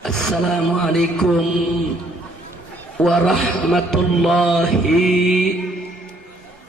Assalamualaikum warahmatullahi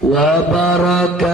wabarakatuh.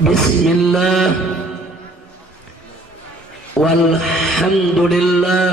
Bismillah walhamdulillah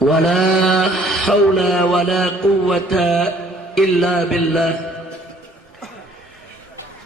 wala hawla wala quwwata illa billah.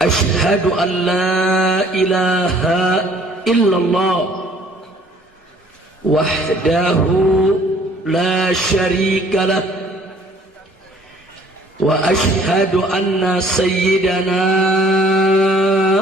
Ashhadu an la ilaha illallah wahdahu la syarika lah wa ashhadu anna sayyidana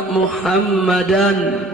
Muhammadan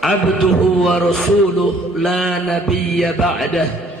abduhu wa rasuluh la nabiyya ba'dah.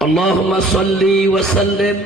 Allahumma salli wa sallim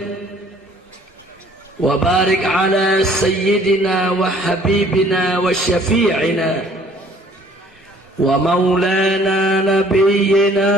wa barik ala sayyidina wa habibina wa syafi'ina wa maulana nabiyyina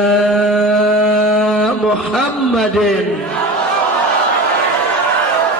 Muhammadin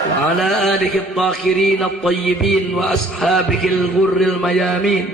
wa ala alihi at-tahirin at-tayyibin wa ashabihi al-ghurril mayamin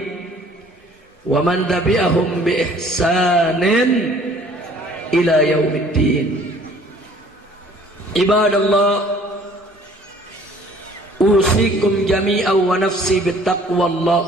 wa man tabi'ahum bi ihsanin ila yaumiddin. Ibadallah, usikum jami'an wa nafsi bittaqwallah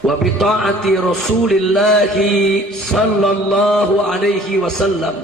wa bita'ati rasulillahi sallallahu alaihi wasallam.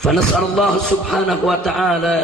Fanas'alullah subhanahu wa ta'ala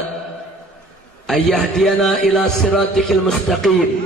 an yahdiyana ila siratikal mustaqim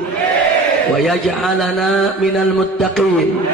wa yaj'alana minal muttaqin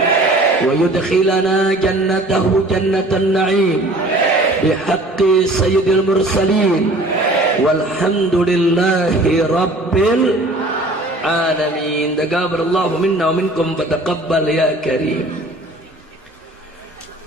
wa yudkhilana jannatahu jannatan na'im bihaqqi sayyidil mursalin walhamdulillahi rabbil alamin. Taqabbalallahu minna wa minkum fataqabbal ya karim.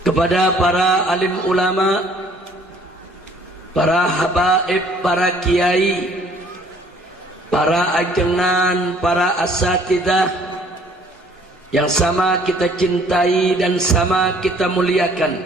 Kepada para alim ulama, para habaib, para kiai, para ajengan, para asatidzah yang sama kita cintai dan sama kita muliakan,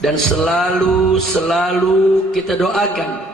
dan selalu kita doakan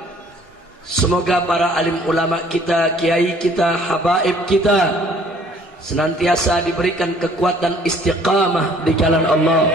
semoga para alim ulama kita, kiai kita, habaib kita senantiasa diberikan kekuatan istiqamah di jalan Allah,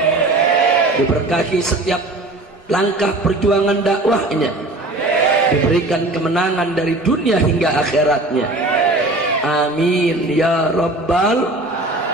diberkahi setiap langkah perjuangan dakwahnya, diberikan kemenangan dari dunia hingga akhiratnya. Amin ya rabbal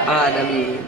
alamin.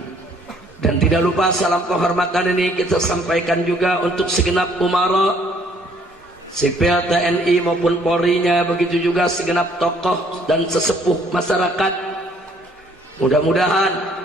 Dan tidak lupa salam penghormatan ini kita sampaikan juga untuk segenap umara sipil TNI maupun Polri-nya, begitu juga segenap tokoh dan sesepuh masyarakat. Mudah-mudahan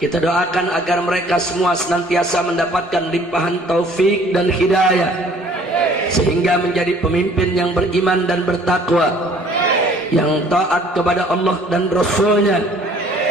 kita doakan agar mereka semua senantiasa mendapatkan limpahan taufik dan hidayah, sehingga menjadi pemimpin yang beriman dan bertakwa, yang taat kepada Allah dan Rasul-Nya,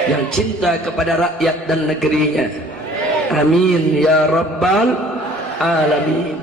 yang cinta kepada rakyat dan negerinya. Amin ya rabbal alamin.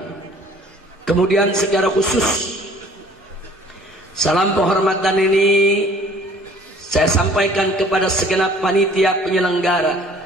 Kemudian secara khusus salam penghormatan ini saya sampaikan kepada segenap panitia penyelenggara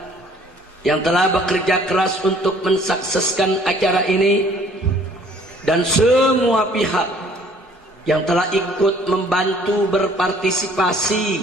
yang telah bekerja keras untuk mensukseskan acara ini, dan semua pihak yang telah ikut membantu berpartisipasi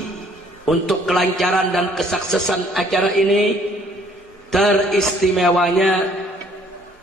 untuk kelancaran dan kesuksesan acara ini, teristimewanya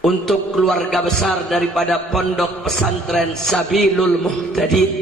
untuk keluarga besar daripada Pondok Pesantren Sabilul Muhtadin,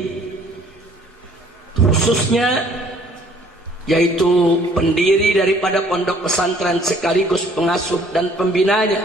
khususnya yaitu pendiri daripada pondok pesantren sekaligus pengasuh dan pembinanya,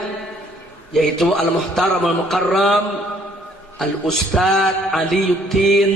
yaitu Al-Muhtaram Al-Mukarram Al-Ustadz Aliyuddin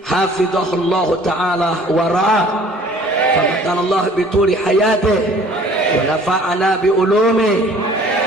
hafizahullah ta'ala wa ra'ah, famatanallah bituli hayatih wa nafa'ana bi ulumih,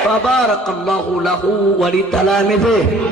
fabarakallahu lahu wa li talamidih,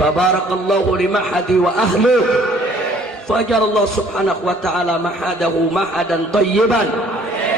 fabarakallahu li mahadi wa ahlih, fajarallahu subhanahu wa ta'ala mahadahu mahadan tayyiban,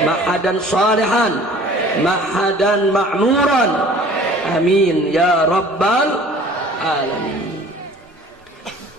mahadan salihan, mahadan ma'muran. Amin ya rabbal alamin.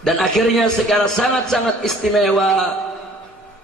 Dan akhirnya secara sangat-sangat istimewa,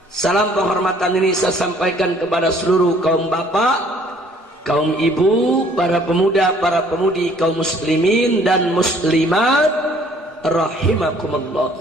salam penghormatan ini saya sampaikan kepada seluruh kaum bapak, kaum ibu, para pemuda, para pemudi, kaum muslimin dan muslimat rahimakumullah.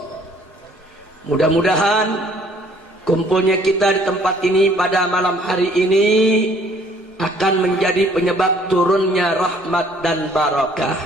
Mudah-mudahan kumpulnya kita di tempat ini pada malam hari ini akan menjadi penyebab turunnya rahmat dan barakah.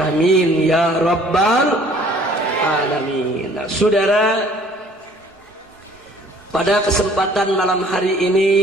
Amin ya rabbal alamin. Nah, saudara, pada kesempatan malam hari ini,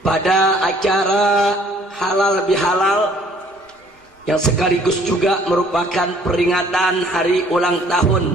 pada acara halal bihalal yang sekaligus juga merupakan peringatan hari ulang tahun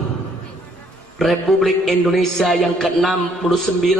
Republik Indonesia yang ke-69,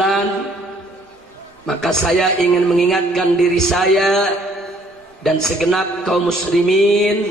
maka saya ingin mengingatkan diri saya dan segenap kaum muslimin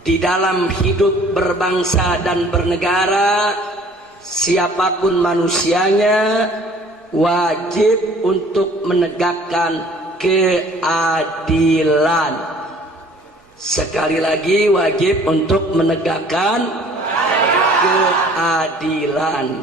di dalam hidup berbangsa dan bernegara, siapapun manusianya wajib untuk menegakkan keadilan. Sekali lagi, wajib untuk menegakkan keadilan.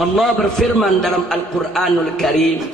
Allah berfirman dalam Al-Quranul Karim,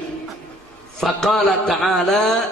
faqala ta'ala,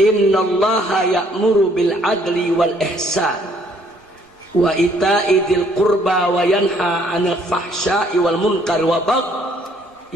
innallaha ya'muru bil adli wal ihsan wa ita'i dzil qurba wa yanha 'anil fahsya'i wal munkar wa baghi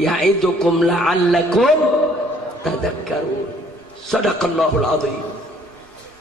ya'idukum la'allakum tadhakkarun. Shadaqallahul azim.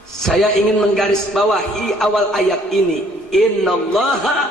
Saya ingin menggarisbawahi awal ayat ini, innallaha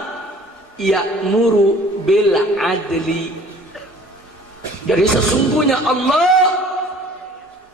ya'muru bil adli. Jadi sesungguhnya Allah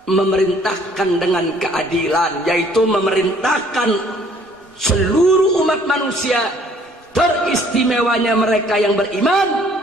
memerintahkan dengan keadilan, yaitu memerintahkan seluruh umat manusia, teristimewanya mereka yang beriman,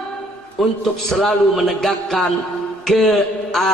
untuk selalu menegakkan keadilan.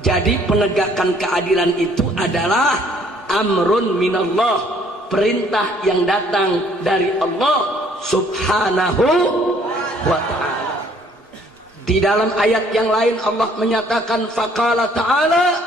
Jadi penegakan keadilan itu adalah amrun minallah, perintah yang datang dari Allah subhanahu wa ta'ala. Di dalam ayat yang lain Allah menyatakan, faqala ta'ala,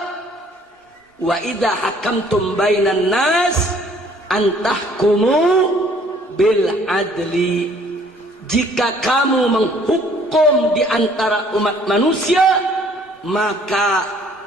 wa idza hakamtum bainan nas antahkumu bil adli. Jika kamu menghukum di antara umat manusia, maka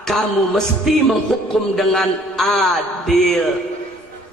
kamu mesti menghukum dengan adil.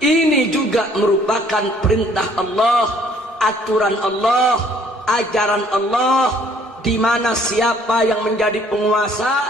Ini juga merupakan perintah Allah, aturan Allah, ajaran Allah, di mana siapa yang menjadi penguasa,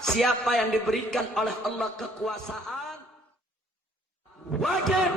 siapa yang diberikan oleh Allah kekuasaan, wajib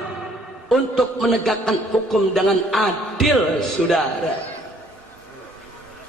untuk menegakkan hukum dengan adil, saudara.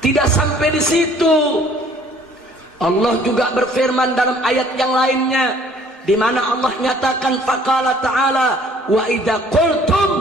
Tidak sampai di situ, Allah juga berfirman dalam ayat yang lainnya, di mana Allah nyatakan, faqala ta'ala, wa idza qultum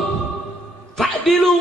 fa'dilu.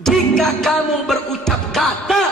Jika kamu berucap kata,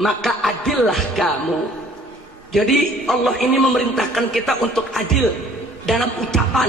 maka adillah kamu. Jadi Allah ini memerintahkan kita untuk adil dalam ucapan,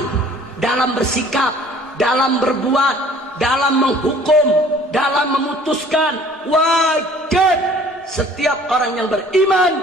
dalam bersikap, dalam berbuat, dalam menghukum, dalam memutuskan. Wajib setiap orang yang beriman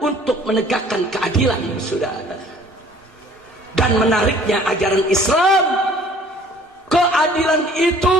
untuk menegakkan keadilan, saudara. Dan menariknya ajaran Islam, keadilan itu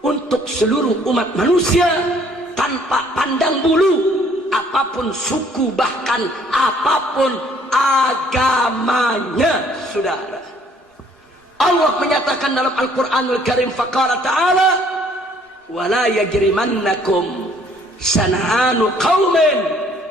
untuk seluruh umat manusia tanpa pandang bulu, apapun suku, bahkan apapun agamanya, saudara. Allah menyatakan dalam Al-Quranul Karim, faqala ta'ala, wala yajrimannakum sana'anu qaumin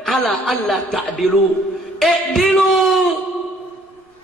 ala alla ta'dilu i'dilu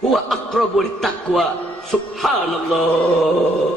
huwa aqrabu littaqwa. Subhanallah.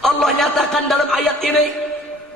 Allah nyatakan dalam ayat ini,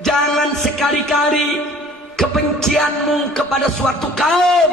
jangan sekali-kali kebencianmu kepada suatu kaum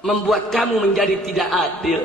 membuat kamu menjadi tidak adil.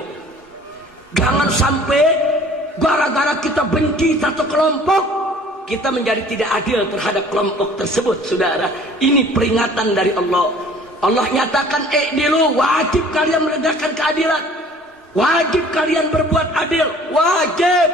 Jangan sampai gara-gara kita benci satu kelompok, kita menjadi tidak adil terhadap kelompok tersebut, saudara. Ini peringatan dari Allah. Allah nyatakan, i'dilu, wajib kalian menegakkan keadilan, wajib kalian berbuat adil, wajib.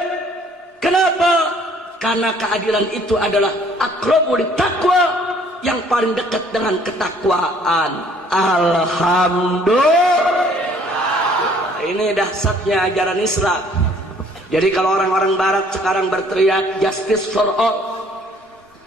Kenapa? Karena keadilan itu adalah aqrabu littaqwa, yang paling dekat dengan ketakwaan. Alhamdulillah. Ini dahsyatnya ajaran Islam. Jadi kalau orang-orang barat sekarang berteriak justice for all,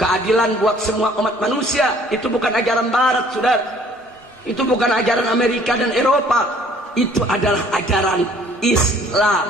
keadilan buat semua umat manusia. Itu bukan ajaran barat, saudara. Itu bukan ajaran Amerika dan Eropa. Itu adalah ajaran Islam.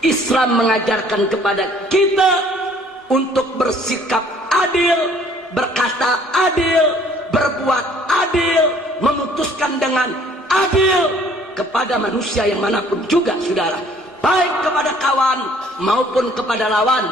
Islam mengajarkan kepada kita untuk bersikap adil, berkata adil, berbuat adil, memutuskan dengan adil kepada manusia yang manapun juga, saudara. Baik kepada kawan maupun kepada lawan,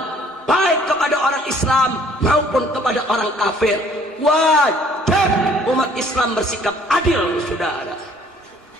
baik kepada orang Islam maupun kepada orang kafir. Wajib umat Islam bersikap adil, saudara.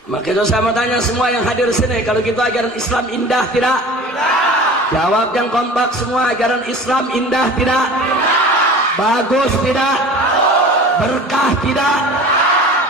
Maka itu saya mau tanya semua yang hadir sini, kalau gitu ajaran Islam indah tidak? Tidak. Jawab yang kompak semua, ajaran Islam indah tidak? Tidak. Bagus tidak? Berkah tidak?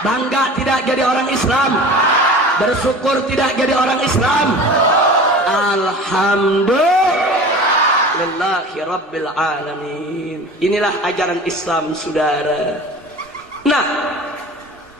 Bangga tidak jadi orang Islam? Bersyukur tidak jadi orang Islam? Alhamdulillahi Rabbil Alamin. Inilah ajaran Islam, saudara. Nah,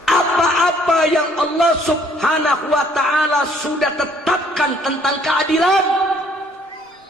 apa-apa yang Allah subhanahu wa ta'ala sudah tetapkan tentang keadilan,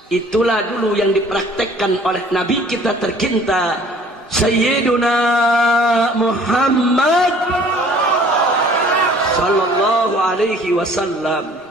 itulah dulu yang dipraktekkan oleh Nabi kita tercinta Sayyiduna Muhammad sallallahu alaihi wasallam.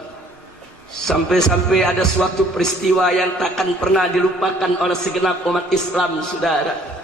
Sampai-sampai ada suatu peristiwa yang takkan pernah dilupakan oleh segenap umat Islam, saudara.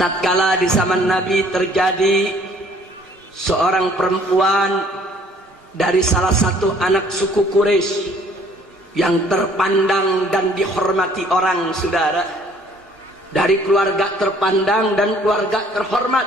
Tatkala di zaman Nabi terjadi seorang perempuan dari salah satu anak suku Quraisy yang terpandang dan dihormati orang, saudara. Dari keluarga terpandang dan keluarga terhormat,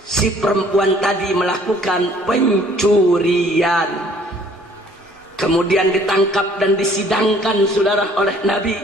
si perempuan tadi melakukan pencurian. Kemudian ditangkap dan disidangkan, saudara, oleh Nabi.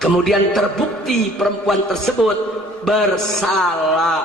Kemudian terbukti perempuan tersebut bersalah.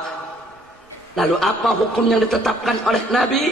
Lalu apa hukum yang ditetapkan oleh Nabi?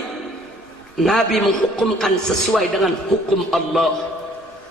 Nabi menghukumkan sesuai dengan hukum Allah.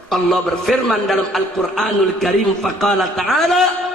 Allah berfirman dalam Al-Quranul Karim, faqala ta'ala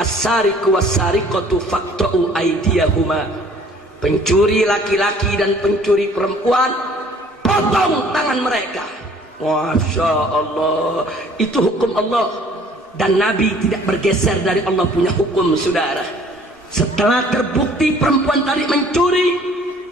as-sariqu was-sariqatu faqta'u aydiyahuma. Pencuri laki-laki dan pencuri perempuan, potong tangan mereka. Masya Allah, itu hukum Allah. Dan Nabi tidak bergeser dari Allah punya hukum, saudara. Setelah terbukti perempuan tadi mencuri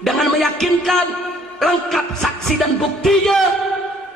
dengan meyakinkan, lengkap saksi dan buktinya,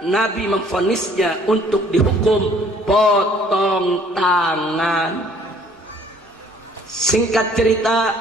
Nabi memvonisnya untuk dihukum potong tangan. Singkat cerita,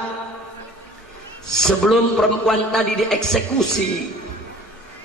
sebelum perempuan tadi dieksekusi,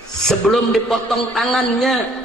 sebelum dipotong tangannya,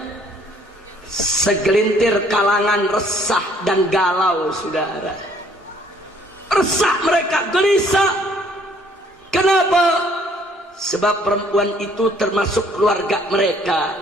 segelintir kalangan resah dan galau, saudara. Resah mereka, gelisah. Kenapa? Sebab perempuan itu termasuk keluarga mereka.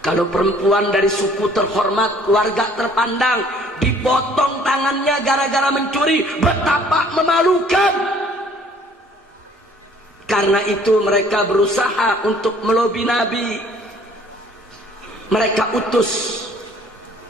Kalau perempuan dari suku terhormat, keluarga terpandang, dipotong tangannya gara-gara mencuri, betapa memalukan. Karena itu mereka berusaha untuk melobi Nabi. Mereka utus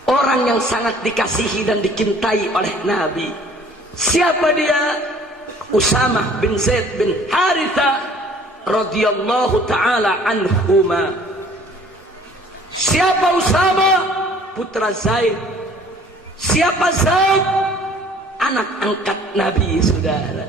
orang yang sangat dikasihi dan dicintai oleh Nabi. Siapa dia? Usamah bin Zaid bin Haritha radhiyallahu taala anhuma. Siapa Usama? Putra Zaid. Siapa Zaid? Anak angkat Nabi, saudara.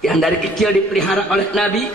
Yang dari kecil dipelihara oleh Nabi,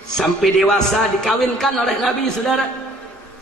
sampai dewasa dikawinkan oleh Nabi, saudara.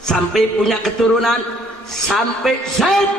Sampai punya keturunan, sampai Zaid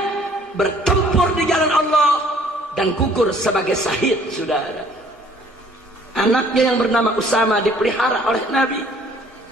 bertempur di jalan Allah dan gugur sebagai syahid, saudara. Anaknya yang bernama Usama dipelihara oleh Nabi.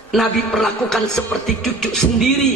Nabi perlakukan seperti cucu sendiri,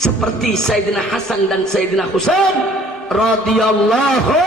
seperti Sayyidina Hasan dan Sayyidina Husain radhiyallahu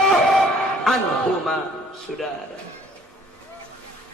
anhuma, saudara.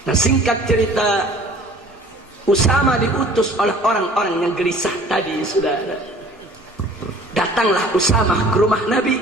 Nah, singkat cerita, Usama diutus oleh orang-orang yang gelisah tadi, saudara. Datanglah Usama ke rumah Nabi,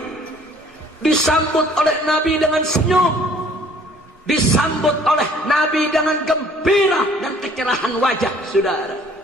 disambut oleh Nabi dengan senyum, disambut oleh Nabi dengan gembira dan kecerahan wajah, saudara.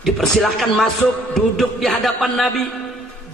Dipersilahkan masuk, duduk di hadapan Nabi,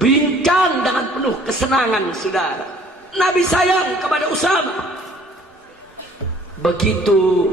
bincang dengan penuh kesenangan, saudara. Nabi sayang kepada Usama. Begitu,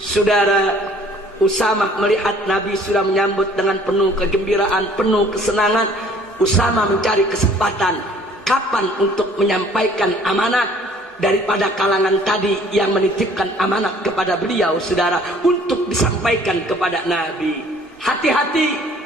saudara, Usama melihat Nabi sudah menyambut dengan penuh kegembiraan, penuh kesenangan, Usama mencari kesempatan. kapan untuk menyampaikan amanat daripada kalangan tadi yang menitipkan amanat kepada beliau, saudara, untuk disampaikan kepada Nabi. Hati-hati.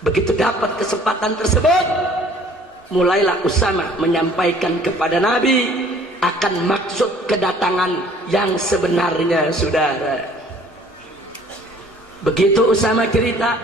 Begitu dapat kesempatan tersebut, mulailah Usama menyampaikan kepada Nabi akan maksud kedatangan yang sebenarnya, saudara. Begitu Usama cerita,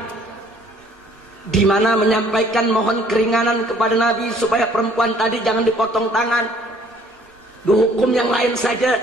di mana menyampaikan mohon keringanan kepada Nabi supaya perempuan tadi jangan dipotong tangan. Hukum yang lain saja,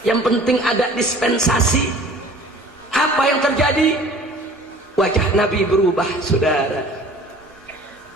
yang penting ada dispensasi. Apa yang terjadi? Wajah Nabi berubah, saudara.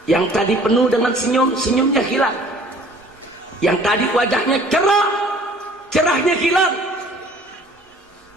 Yang tadi penuh dengan senyum, senyumnya hilang. Yang tadi wajahnya cerah, cerahnya hilang.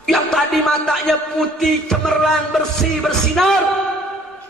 Yang tadi matanya putih, cemerlang, bersih, bersinar,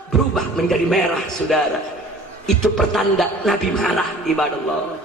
berubah menjadi merah, saudara. Itu pertanda Nabi marah, ibadallah.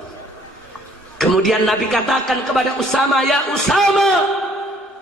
Kemudian Nabi katakan kepada Usama, ya Usama,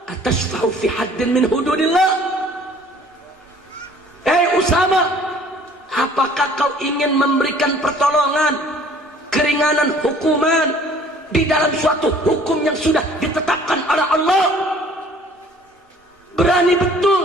atashfa'u fi haddin min hududillah. Usama, apakah kau ingin memberikan pertolongan, keringanan hukuman di dalam suatu hukum yang sudah ditetapkan oleh Allah? Berani betul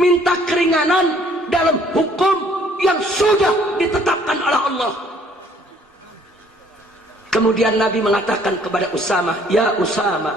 minta keringanan dalam hukum yang sudah ditetapkan oleh Allah. Kemudian Nabi mengatakan kepada Usama, ya Usama,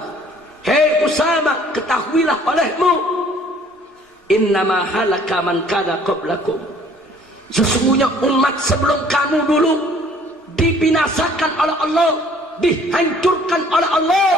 hei Usama, ketahuilah olehmu, innama halaka man kana qablakum. Sesungguhnya umat sebelum kamu dulu dibinasakan oleh Allah, dihancurkan oleh Allah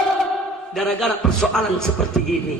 gara-gara persoalan seperti ini.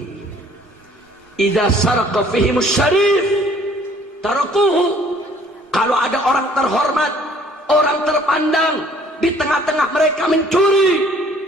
Idza saraqa fihimus syarif tarakuhu. Kalau ada orang terhormat, orang terpandang di tengah-tengah mereka mencuri,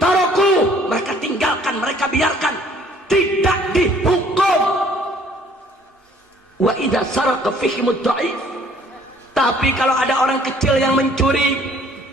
tarakuhu, mereka tinggalkan, mereka biarkan, tidak dihukum. Wa idza saraqa fihimud dha'if. Tapi kalau ada orang kecil yang mencuri,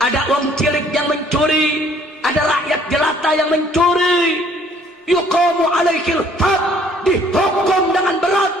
ada wong cilik yang mencuri, ada rakyat jelata yang mencuri, yuqamu alaihil had, dihukum dengan berat.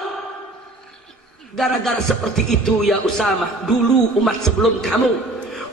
Gara-gara seperti itu ya Usama, dulu umat sebelum kamu,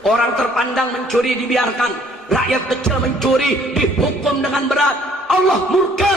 orang terpandang mencuri dibiarkan, rakyat kecil mencuri dihukum dengan berat. Allah murka,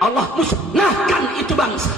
Allah musnahkan itu bangsa.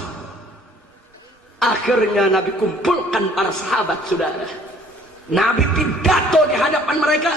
Akhirnya Nabi kumpulkan para sahabat, saudara. Nabi pidato di hadapan mereka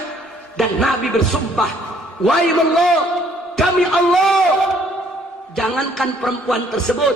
dan Nabi bersumpah, wahai demi Allah, jangankan perempuan tersebut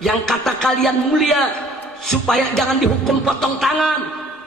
yang kata kalian mulia supaya jangan dihukum potong tangan.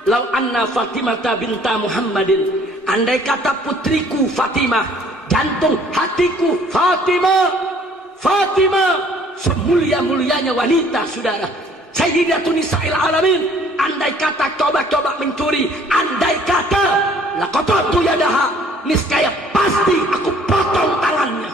Lau anna Fatimata binta Muhammadin, andai kata putriku Fatimah, jantung hatiku Fatimah, Fatimah semulia-mulianya wanita, saudara, Sayyidatun Nisa'il Alamin, andai kata coba-coba mencuri, andai kata laqatatu yadaha, niscaya pasti aku potong tangannya.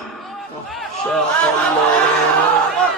Masya Allah.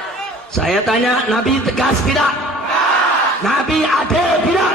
Saya tanya, Nabi tegas tidak? Nabi adil tidak?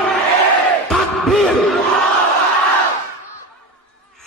Takbir.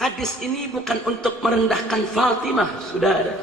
Hadis ini bukan untuk merendahkan Fatimah, saudara,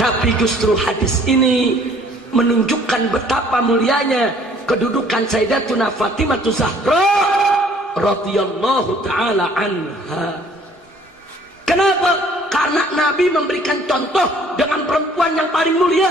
tapi justru hadis ini menunjukkan betapa mulianya kedudukan Sayyidatuna Fatimah Zahra radhiyallahu taala anha. Kenapa? Karena Nabi memberikan contoh dengan perempuan yang paling mulia.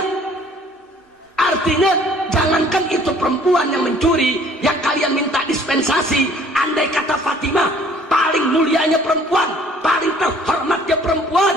Artinya jangankan itu perempuan yang mencuri, yang kalian minta dispensasi, andai kata Fatimah paling mulianya perempuan, paling terhormatnya perempuan,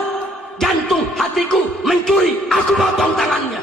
jantung hatiku mencuri, aku potong tangannya.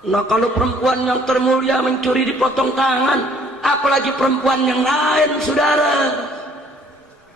Nah, kalau perempuan yang termulia mencuri dipotong tangan, apalagi perempuan yang lain, saudara.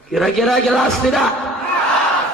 Kira-kira jelas tidak?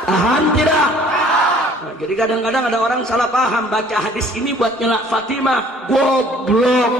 Paham tidak? Nah, jadi kadang-kadang ada orang salah paham, baca hadis ini buat nyelak Fatimah, goblok.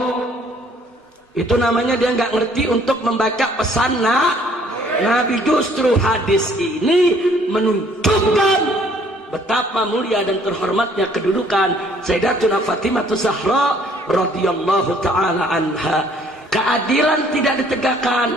Itu namanya dia nggak ngerti untuk membaca pesan Nabi. Justru hadis ini menunjukkan betapa mulia dan terhormatnya kedudukan Sayyidatuna Fatimah Zahra radhiyallahu taala anha. Keadilan tidak ditegakkan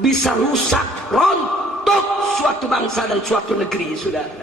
bisa rusak, rontok suatu bangsa dan suatu negeri, saudara.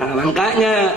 Nah, makanya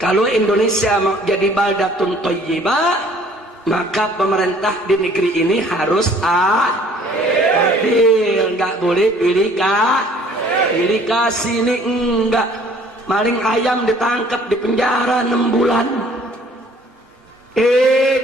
kalau Indonesia mau jadi baldatun thayyibah, maka pemerintah di negeri ini harus adil. Deal, nggak boleh pilih kasih nih enggak. Maling ayam ditangkap di penjara 6 bulan.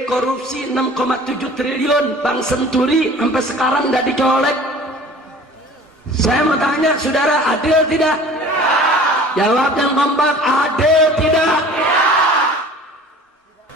Korupsi 6,7 triliun Bank Senturi sampai sekarang nggak dicolek. Saya mau tanya saudara, adil tidak? Jawab yang kompak, adil tidak?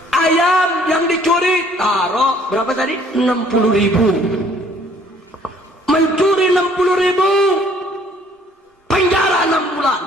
Ayam yang dicuri taruh berapa tadi? 60.000. Mencuri 60.000, penjara 6 bulan.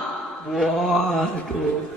Waduh.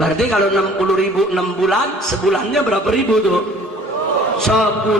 Berarti kalau 60.000 6 bulan, sebulannya berapa ribu tuh? 10.000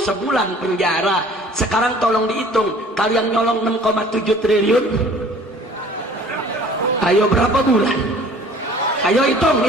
sebulan penjara. Sekarang tolong dihitung, kalian nyolong 6,7 triliun. Ayo berapa bulan? Ayo hitung.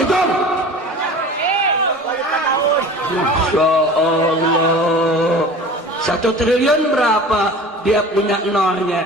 Masya Allah. 1 triliun berapa? Dia punya nolnya.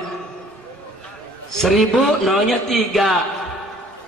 1000 nolnya 3.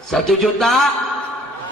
1 juta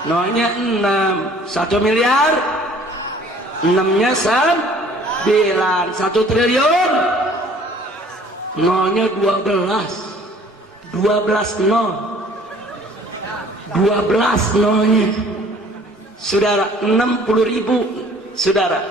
nolnya 6. 1 miliar 6-nya 9. 1 triliun nolnya 12. 12 nol. 12 nolnya. Saudara, 60.000. Saudara,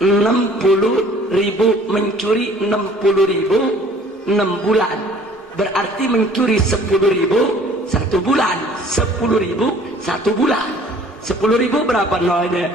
60.000 mencuri 60.000 6 bulan. Berarti mencuri 10.000 1 bulan. 10.000 1 bulan. 10.000 berapa nolnya?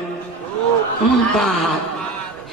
4.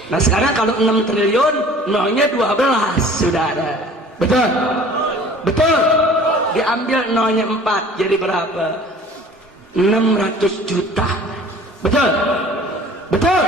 Nah sekarang kalau 6 triliun nolnya 12, saudara. Betul? Betul? Diambil nolnya 4 jadi berapa? 600 juta. Betul? Betul?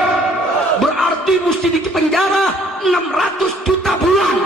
Berarti mesti di penjara 600 juta bulan.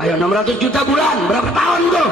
Ayo 600 juta bulan berapa tahun tuh?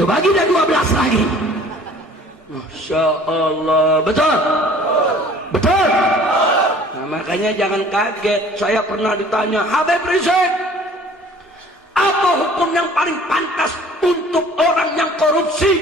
Lu bagi dah 12 lagi. Masya Allah. Betul? Betul? Nah makanya jangan kaget. Saya pernah ditanya, Habib Rizik, apa hukum yang paling pantas untuk orang yang korupsi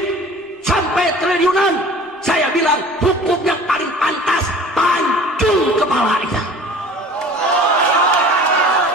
sampai triliunan? Saya bilang hukum yang paling pantas pancung kepalanya.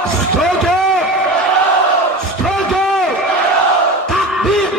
Setuju? Setuju? Takbir.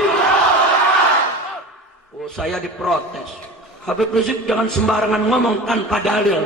Oh saya diprotes. Habib Rizik jangan sembarangan ngomong tanpa dalil.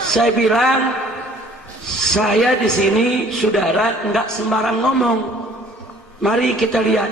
Saya bilang, saya di sini saudara enggak sembarang ngomong. Mari kita lihat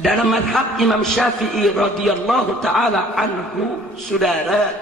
dalam madhab Imam Syafi'i radhiyallahu taala anhu, saudara,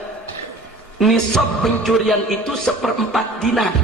nisab pencurian itu 1/4 dinar.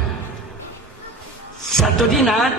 1 dinar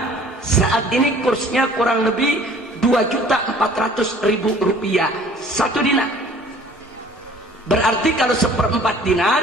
saat ini kursnya kurang lebih 2.400.000 rupiah. 1 dinar. Berarti kalau 1/4 dinar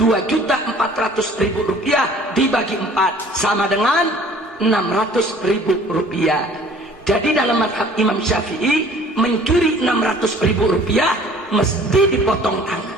2.400.000 rupiah dibagi 4 sama dengan 600.000 rupiah. Jadi dalam madhab Imam Syafi'i mencuri 600.000 rupiah mesti dipotong tangan.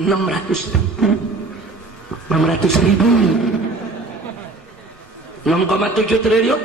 600.000 6,7 triliun.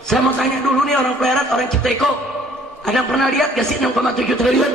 Saya mau tanya dulu nih orang Pleret, orang Citeko, ada yang pernah lihat gak sih 6,7 triliun?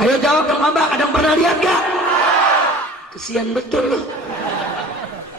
Ayo jawab dong Mbak, ada yang pernah lihat gak? Kesian betul loh.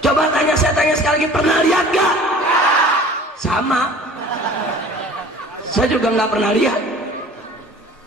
Coba tanya, saya tanya sekali lagi, pernah lihat gak? Sama. Saya juga nggak pernah lihat.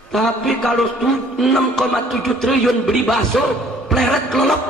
Tapi kalau 6,7 triliun beli bakso, Pleret kelelep.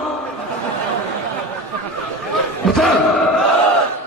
Betul?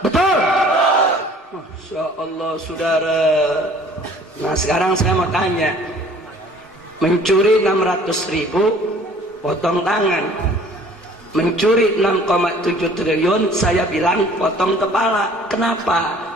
Betul? Masya Allah saudara. Nah sekarang saya mau tanya, mencuri 600.000 potong tangan, mencuri 6,7 triliun saya bilang potong kepala. Kenapa?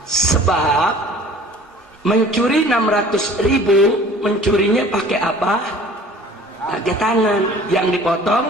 Sebab mencuri 600.000 mencurinya pakai apa? Pakai tangan. Yang dipotong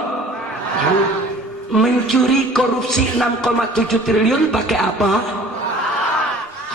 mencuri korupsi 6,7 triliun pakai apa?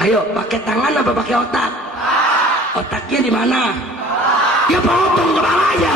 Ayo, pakai tangan apa pakai otak? Otaknya di mana? Ya potong kepalanya.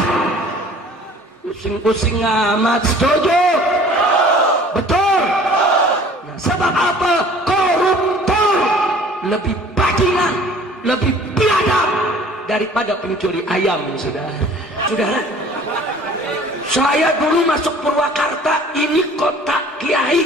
Pusing-pusing amat. Setuju? Betul? Nah, sebab apa? Koruptor lebih bajingan, lebih biadab daripada pencuri ayam, saudara. Saudara, Saya dulu masuk Purwakarta, ini kota kiai,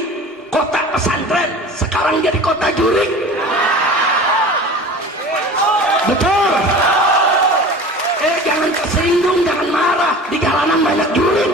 kota pesantren, sekarang jadi kota jurik. Betul. Jangan tersinggung, jangan marah, di jalanan banyak jurik.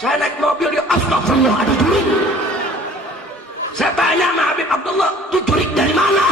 Saya naik mobil, dia astagfirullah, ada jurik. Saya tanya sama Habib Abdullah, itu jurik dari mana?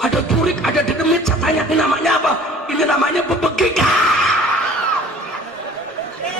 Ada jurik, ada di Demit. Saya tanya, ini namanya apa? Ini namanya bebegik.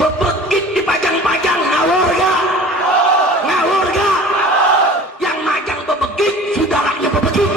Bebegik dipajang-pajang, ngawur gak? Ngawur gak? Yang majang bebegik, saudaranya bebegik.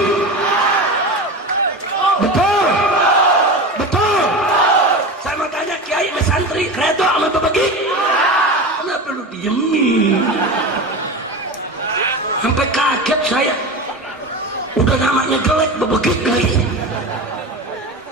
Betul. Betul. Saya mau tanya, kiai sama santri, redo sama bebegik? Kenapa lu diemin? Sampai kaget saya. Udah namanya jelek, bebegik lagi.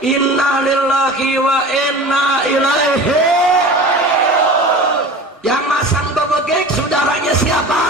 Inna lillahi wa inna ilaihi. Yang masang bebegik saudaranya siapa?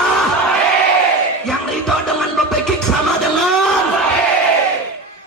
Yang ridho dengan bebegik sama dengan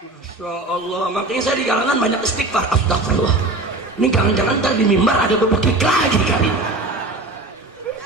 Masya Allah. Makanya saya di jalanan banyak istighfar, astagfirullah. Ini jangan-jangan ntar di mimbar ada bebegik lagi kali.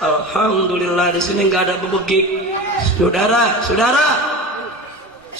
Alhamdulillah di sini nggak ada bebegik.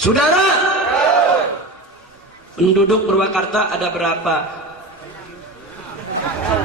Saudara, penduduk Purwakarta ada berapa?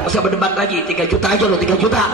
Usah berdebat lagi, 3 juta aja loh, 3 juta.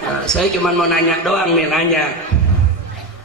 Nah, saya cuma mau nanya doang nih, nanya.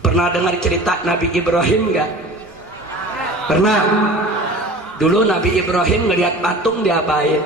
Pernah dengar cerita Nabi Ibrahim nggak? Pernah? Dulu Nabi Ibrahim ngelihat patung diapain?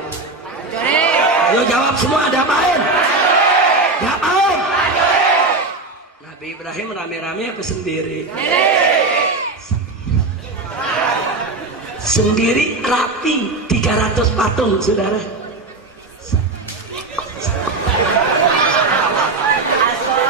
Ayo jawab semua, diapain? Diapain? Nabi Ibrahim rame-rame apa sendiri? Sendiri rapi, 300 patung, saudara.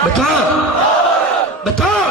Betul? Betul?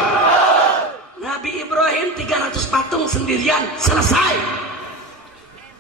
Nabi Ibrahim 300 patung sendirian, selesai.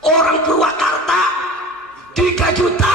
Orang Purwakarta 3 juta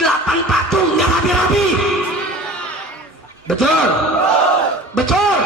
8 patung, nggak rapi-rapi. Betul? Betul?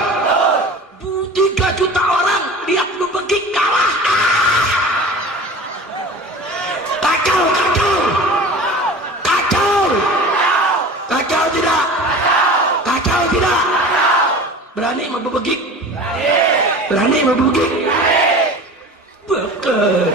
3 juta orang lihat bebegik kalah. Kacau tidak? Kacau tidak? Berani mau bebegik? Berani mau bebegik? Bukan.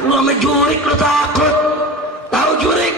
Lu sama jurik lu takut? Tahu jurik?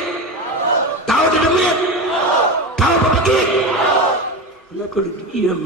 Tahu di Demit? Tahu bebegik? Kenapa lu diam?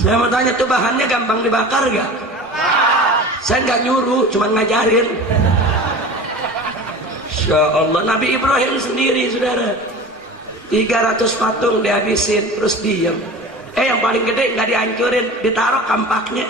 Saya mau tanya tuh, bahannya gampang dibakar gak? Saya nggak nyuruh, cuma ngajarin. Insya Allah. Nabi Ibrahim sendiri, saudara, 300 patung dihabisin, terus diam. Yang paling gede nggak dihancurin, ditaruh kampaknya.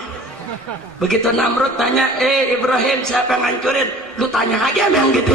Begitu Namrud tanya, Ibrahim siapa yang ngancurin? Lu tanya aja sama yang gitu.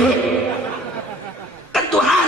Kan Tuhan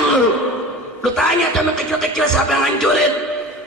lu tanya sama kecil-kecil siapa yang ngancurin?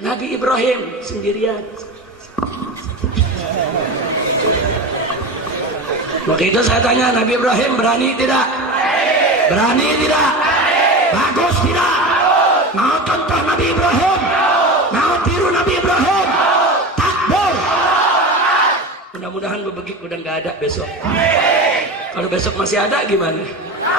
Nabi Ibrahim sendirian. Waktu itu saya tanya, Nabi Ibrahim berani tidak? Berani tidak? Bagus tidak? Mau contoh Nabi Ibrahim? Mau tiru Nabi Ibrahim? Takbir. Mudah-mudahan bebegik udah nggak ada besok. Kalau besok masih ada gimana?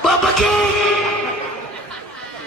Bebegik.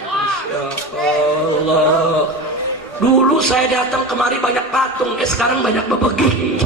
Masya Allah. Dulu saya datang kemari banyak patung, sekarang banyak bebegik.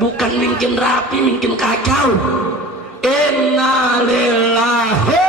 Bukan mungkin rapi, mungkin kacau. Inna lillahi.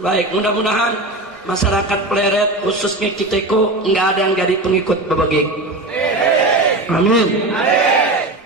Baik, mudah-mudahan masyarakat Pleret, khususnya Citeko, nggak ada yang jadi pengikut bebegik. Amin.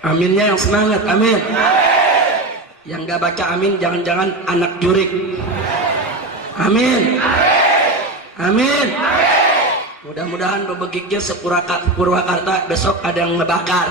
Aminnya yang semangat, amin. Yang nggak baca amin, jangan-jangan anak jurik. Amin. Amin. Mudah-mudahan bebegiknya Purwakarta besok ada yang ngebakar.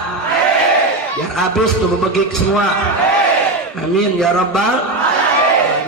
Biar habis tuh bebegik semua. Amin ya Rabbal.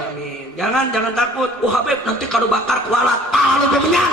Amin. Jangan takut. Habib nanti kalau bakar kualat. Lu pemenyan.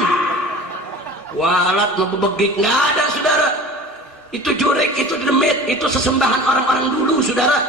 Kualat mau bebegik nggak ada, saudara. Itu jurik, itu demit, itu sesembahan orang-orang dulu, saudara.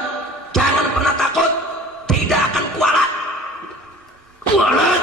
Jangan pernah takut. Tidak akan kualat. Kualat.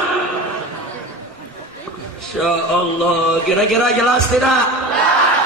Insya Allah. Kira-kira jelas tidak?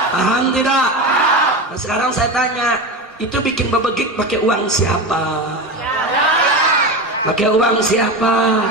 Paham tidak? Nah, sekarang saya tanya, itu bikin bebegik pakai uang siapa? Pakai uang siapa?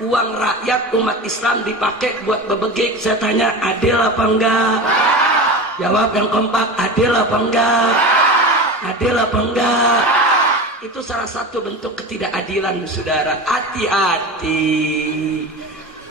Uang rakyat umat Islam dipakai buat bebegik. Saya tanya, adil apa enggak? Jawab yang kompak, adil apa enggak? Adil apa enggak? Itu salah satu bentuk ketidakadilan, saudara. Hati-hati.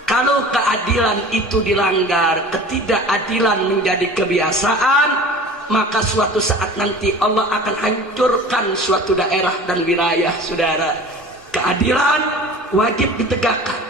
Kalau keadilan itu dilanggar, ketidakadilan menjadi kebiasaan, maka suatu saat nanti Allah akan hancurkan suatu daerah dan wilayah, saudara. Keadilan wajib ditegakkan,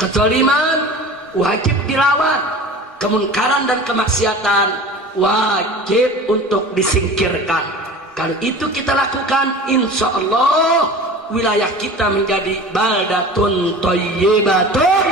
kezaliman wajib dilawan, kemungkaran dan kemaksiatan wajib untuk disingkirkan. Kalau itu kita lakukan, insya Allah wilayah kita menjadi baldatun thayyibatun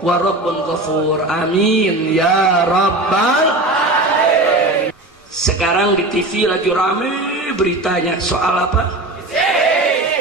wa rabbun ghafur. Amin ya rabbal alamin. Sekarang di TV lagi rame beritanya soal apa?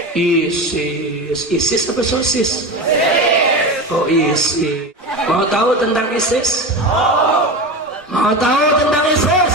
ISIS. ISIS apa sosis? Oh ISIS. Mau tahu tentang ISIS? Mau tahu tentang ISIS?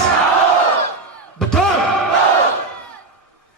Betul.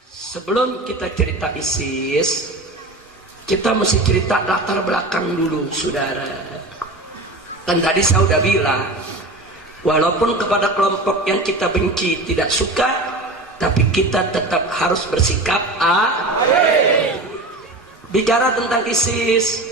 Sebelum kita cerita ISIS, kita mesti cerita latar belakang dulu, saudara. Dan tadi saya sudah bilang, walaupun kepada kelompok yang kita benci tidak suka, tapi kita tetap harus bersikap bicara tentang ISIS.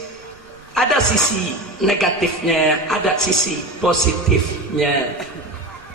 Ada sisi negatifnya, ada sisi positifnya.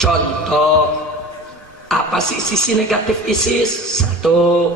Contoh, apa sih sisi negatif ISIS? Satu,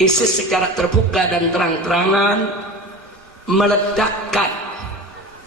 ISIS secara terbuka dan terang-terangan meledakkan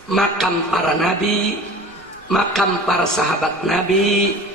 makam para nabi, makam para sahabat nabi,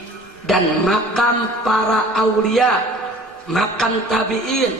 dan makam para aulia, makam tabi'in,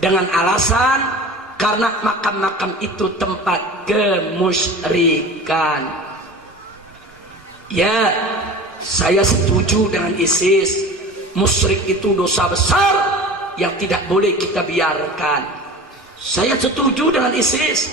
dengan alasan karena makam-makam itu tempat kemusyrikan. Ya, saya setuju dengan ISIS. Musyrik itu dosa besar yang tidak boleh kita biarkan. Saya setuju dengan ISIS.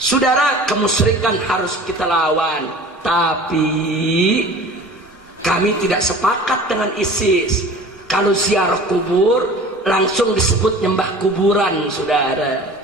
Saudara, kemusyrikan harus kita lawan. Tapi kami tidak sepakat dengan ISIS. Kalau ziarah kubur langsung disebut nyembah kuburan, saudara.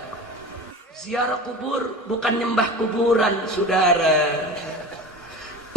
Ziarah kubur bukan nyembah kuburan, saudara.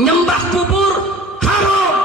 Nyembah kubur haram,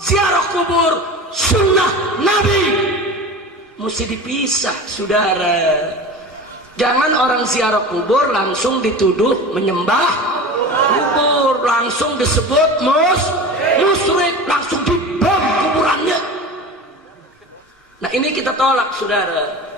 ziarah kubur sunnah Nabi, mesti dipisah, saudara. Jangan orang ziarah kubur langsung dituduh menyembah kubur, langsung disebut musyrik, langsung dibom kuburannya. Nah ini kita tolak, saudara.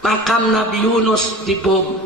Makam Nabi Yunus dibom,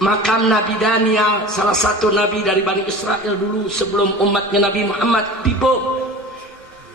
makam Nabi Daniel, salah satu nabi dari Bani Israel dulu sebelum umatnya Nabi Muhammad, dibom.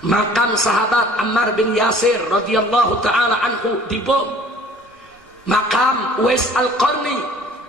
Makam sahabat Ammar bin Yasir radhiyallahu taala anhu dibom. Makam Uwais Al-Qarni,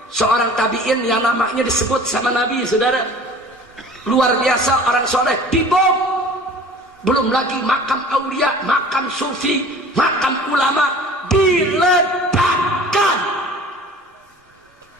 seorang tabi'in yang namanya disebut sama Nabi, saudara. Luar biasa orang soleh, dibom. Belum lagi makam aulia, makam sufi, makam ulama diledakkan.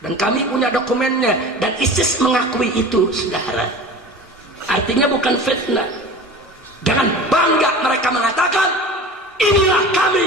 Dan kami punya dokumennya, dan ISIS mengakui itu, saudara. Artinya bukan fitnah. Dengan bangga mereka mengatakan, inilah kami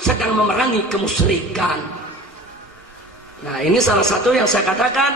sedang memerangi kemusyrikan. Nah ini salah satu yang saya katakan,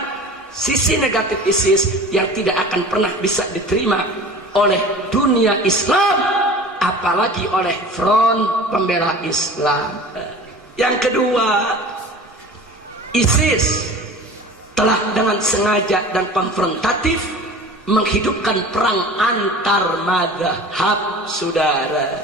sisi negatif ISIS yang tidak akan pernah bisa diterima oleh dunia Islam, apalagi oleh front pembela Islam. Yang kedua, ISIS telah dengan sengaja dan konfrontatif menghidupkan perang antar mazhab, saudara.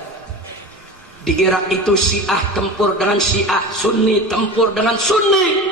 Di Irak itu Syiah tempur dengan Syiah, Sunni tempur dengan Sunni,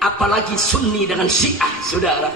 apalagi Sunni dengan Syiah, saudara.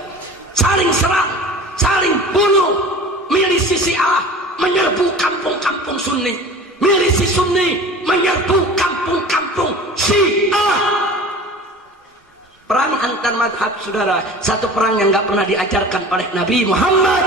Saling serang, saling bunuh. Milisi Syiah menyerbu kampung-kampung Sunni, milisi Sunni menyerbu kampung-kampung Syiah. Perang antar madhab, saudara, satu perang yang nggak pernah diajarkan oleh Nabi Muhammad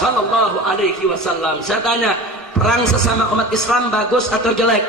Sallallahu Alaihi Wasallam. Saya tanya, perang sesama umat Islam bagus atau jelek?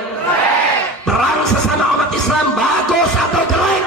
Perang sesama umat Islam bagus atau jelek?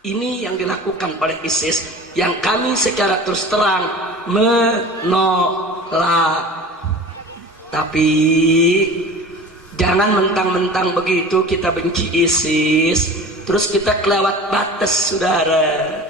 Ini yang dilakukan oleh ISIS yang kami secara terus terang menolak. Tapi jangan mentang-mentang begitu kita benci ISIS, terus kita kelewat batas, saudara.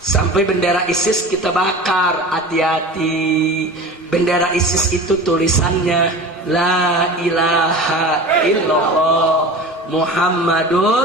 Sampai bendera ISIS kita bakar, hati-hati. Bendera ISIS itu tulisannya La ilaha illallah Muhammadur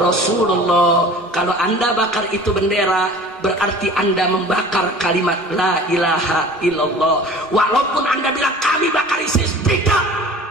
Rasulullah. Kalau Anda bakar itu bendera, berarti Anda membakar kalimat La ilaha illallah. Walaupun Anda bilang kami bakar ISIS, tidak.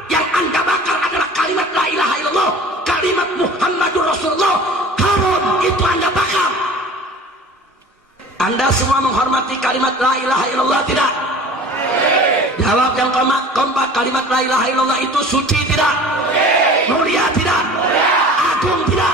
Yang Anda bakar adalah kalimat La ilaha illallah, kalimat Muhammadur Rasulullah. Haram itu Anda bakar. Anda semua menghormati kalimat La ilaha illallah tidak? Jawab yang kompak, kalimat La ilaha illallah itu suci tidak? Mulia tidak? Agung tidak?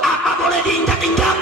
Apa boleh diinjak-injak?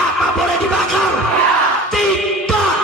Apa boleh dibakar? Tidak.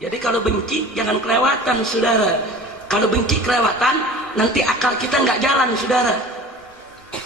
Jadi kalau benci jangan kelewatan, saudara. Kalau benci kelewatan, nanti akal kita nggak jalan, saudara.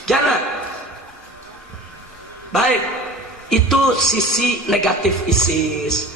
Jangan. Baik, itu sisi negatif ISIS.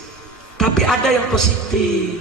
Tapi ada yang positif.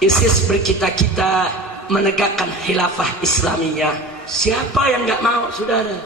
ISIS bercita-cita menegakkan khilafah Islamiyah. Siapa yang nggak mau, saudara?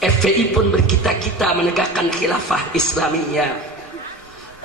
FPI pun bercita-cita menegakkan khilafah Islamiyah.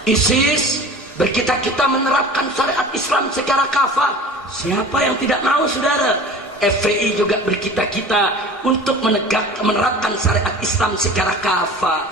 ISIS bercita-cita menerapkan syariat Islam secara kafah. Siapa yang tidak mau, saudara? FPI juga bercita-cita untuk menerapkan syariat Islam secara kafah.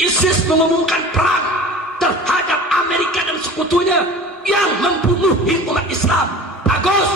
ISIS mengumumkan perang terhadap Amerika dan sekutunya yang membunuhi umat Islam. Bagus,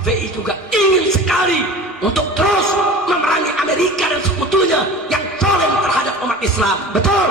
FPI juga ingin sekali untuk terus memerangi Amerika dan sekutunya yang zalim terhadap umat Islam. Betul?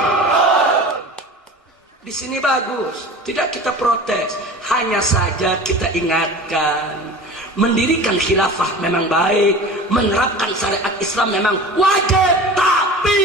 Di sini bagus, tidak kita protes, hanya saja kita ingatkan, mendirikan khilafah memang baik, menerapkan syariat Islam memang wajib, tapi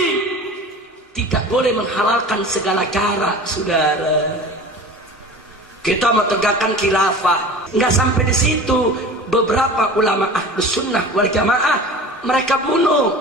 tidak boleh menghalalkan segala cara, saudara. Kita menegakkan khilafah, nggak sampai di situ. Beberapa ulama Ahlus Sunnah wal Jamaah mereka bunuh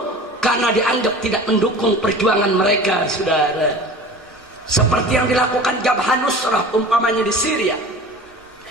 karena dianggap tidak mendukung perjuangan mereka, saudara. Seperti yang dilakukan Jabhah Nusrah umpamanya di Syria.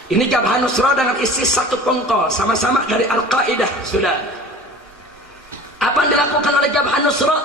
Ini Jabhah Nusrah dengan ISIS satu pengkol, sama-sama dari Al-Qaeda, saudara. Apa yang dilakukan oleh Jabhah Nusrah?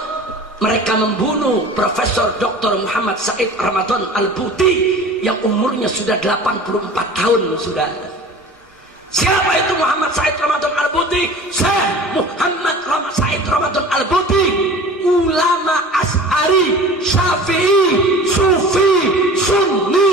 Mereka membunuh Profesor Dr. Muhammad Said Ramadan Al-Buti yang umurnya sudah 84 tahun, saudara. Siapa itu Muhammad Said Ramadan Al-Buti? Syekh Muhammad Said Ramadan Al-Buti, ulama Asy'ari, Syafi'i, Sufi, Sunni,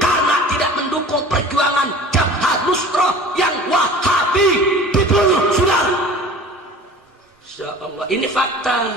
karena tidak mendukung perjuangan Jabhah Nusrah yang Wahabi dibunuh, saudara. Insyaallah, ini fakta.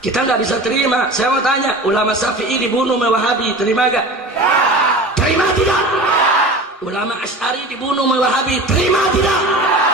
Kita nggak bisa terima. Saya mau tanya, ulama Syafi'i dibunuh oleh Wahabi, terima gak? Ya. Terima tidak? Ya. Ulama Asy'ari dibunuh oleh Wahabi, terima tidak? Ya.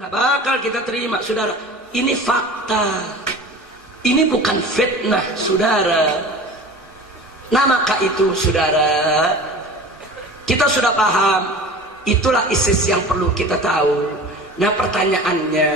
Nggak bakal kita terima, saudara. Ini fakta. Ini bukan fitnah, saudara. Nah maka itu, saudara, kita sudah paham. Itulah ISIS yang perlu kita tahu. Nah pertanyaannya,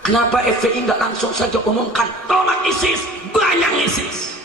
kenapa FPI nggak langsung saja umumkan tolak ISIS, banyak ISIS?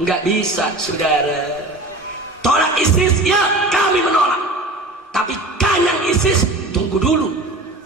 Nggak bisa, saudara. Tolak ISIS, ya kami menolak. Tapi kanyang ISIS, tunggu dulu.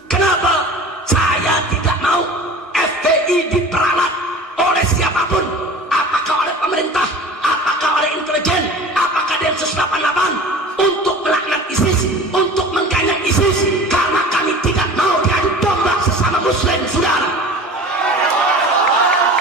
Kenapa? Saya tidak mau FPI diperalat oleh siapapun. Apakah oleh pemerintah, apakah oleh intelijen, apakah Densus 88 untuk melaknat ISIS, untuk mengganyang ISIS. Karena kami tidak mau diadu domba sesama muslim, saudara.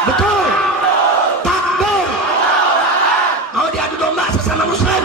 Betul? Takbir. Mau diadu domba sesama muslim?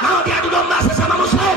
Mau diadu domba sesama muslim?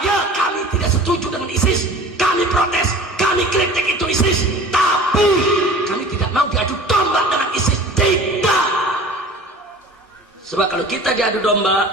Ya, kami tidak setuju dengan ISIS. Kami protes, kami kritik itu ISIS. Tapi kami tidak mau diadu domba dengan ISIS. Tidak. Sebab kalau kita diadu domba,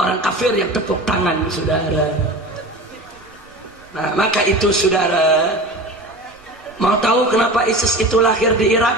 orang kafir yang tepuk tangan, saudara. Nah, maka itu, saudara, mau tahu kenapa ISIS itu lahir di Irak?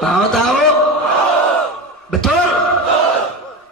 Mau tahu? Betul?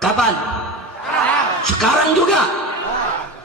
Kapan? Sekarang juga?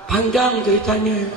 Panjang ceritanya.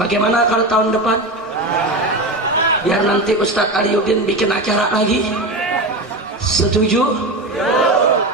Bagaimana kalau tahun depan? Biar nanti Ustadz Aliuddin bikin acara lagi. Setuju?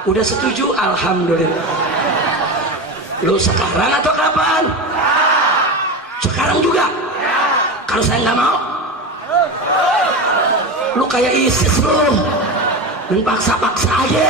Udah setuju? Alhamdulillah. Lu sekarang atau kapan? Sekarang juga? Kalau saya nggak mau, lu kayak ISIS lu, dan paksa-paksa aja.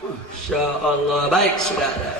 Masya Allah. Baik saudara,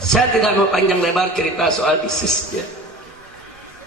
saya tidak mau panjang lebar cerita soal ISIS ya.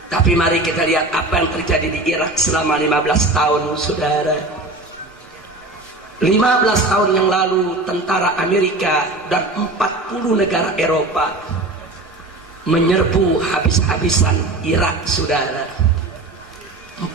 Tapi mari kita lihat apa yang terjadi di Irak selama 15 tahun saudara. 15 tahun yang lalu tentara Amerika dan 40 negara Eropa menyerbu habis-habisan Irak saudara. 40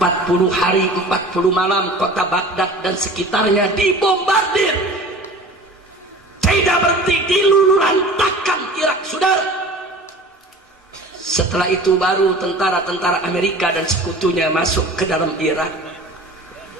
hari 40 malam kota Baghdad dan sekitarnya dibombardir, tidak berhenti, dilululantakkan Irak saudara. Setelah itu baru tentara-tentara Amerika dan sekutunya masuk ke dalam Irak.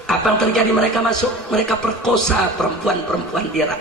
Apa yang terjadi? Mereka masuk, mereka perkosa perempuan-perempuan Irak,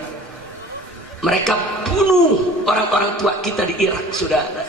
mereka bunuh orang-orang tua kita di Irak saudara.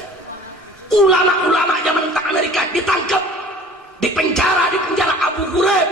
Ulama-ulama yang menentang Amerika ditangkap, dipenjara di penjara Abu Ghraib,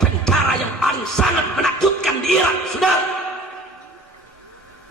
penjara yang paling sangat menakutkan di Irak saudara.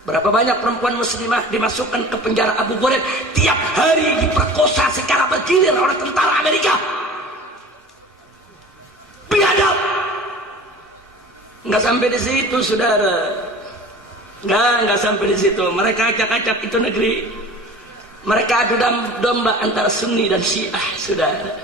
Berapa banyak perempuan muslimah dimasukkan ke penjara Abu Ghraib, tiap hari diperkosa secara bergilir oleh tentara Amerika. Biadab. Nggak sampai di situ saudara, nggak sampai di situ. Mereka acak-acak itu negeri, mereka adu domba antara Sunni dan Syiah saudara.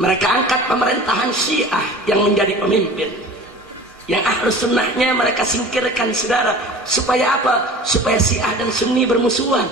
Mereka angkat pemerintahan Syiah yang menjadi pemimpin, yang Ahlus Sunnahnya mereka singkirkan saudara. Supaya apa? Supaya Syiah dan Sunni bermusuhan.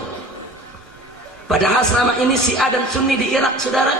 Padahal selama ini Syiah dan Sunni di Irak saudara,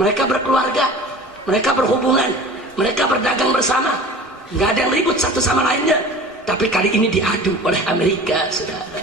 mereka berkeluarga, mereka berhubungan, mereka berdagang bersama, nggak ada yang ribut satu sama lainnya. Tapi kali ini diadu oleh Amerika saudara.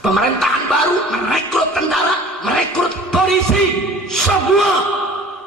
Pemerintahan baru merekrut tentara, merekrut polisi, semua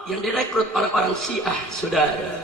yang direkrut orang-orang Syiah saudara.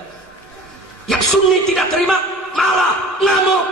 Yang Sunni tidak terima, marah, ngamuk.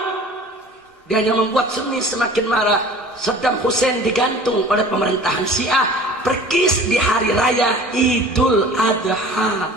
Dia hanya membuat Sunni semakin marah. Saddam Hussein digantung oleh pemerintahan Syiah perkis di hari raya Idul Adha.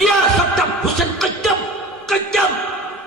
Ya, Saddam Hussein kejam,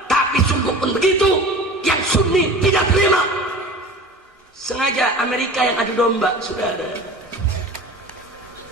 tapi sungguh pun begitu, yang Sunni tidak terima. Sengaja Amerika yang adu domba saudara.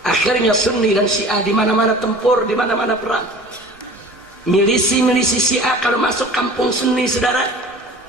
Akhirnya Sunni dan Syiah di mana-mana tempur, di mana-mana perang. Milisi-milisi Syiah kalau masuk kampung Sunni saudara,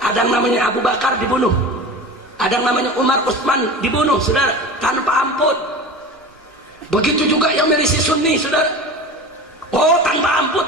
ada yang namanya Abu Bakar dibunuh, ada yang namanya Umar Utsman dibunuh saudara, tanpa ampun. Begitu juga yang milisi Sunni saudara, oh tanpa ampun,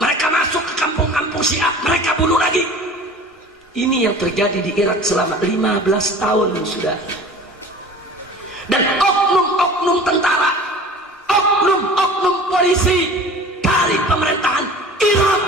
mereka masuk ke kampung-kampung Syiah, mereka bunuh lagi. Ini yang terjadi di Irak selama 15 tahun sudah. Dan oknum-oknum tentara, oknum-oknum polisi dari pemerintahan Irak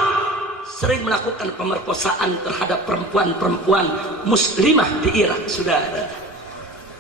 sering melakukan pemerkosaan terhadap perempuan-perempuan muslimah di Irak saudara.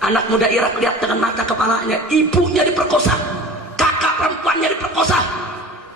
Anak muda Irak lihat dengan mata kepalanya, ibunya diperkosa, kakak perempuannya diperkosa,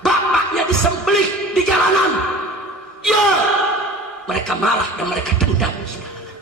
bapaknya disembelih di jalanan. Ya, mereka marah dan mereka dendam saudara.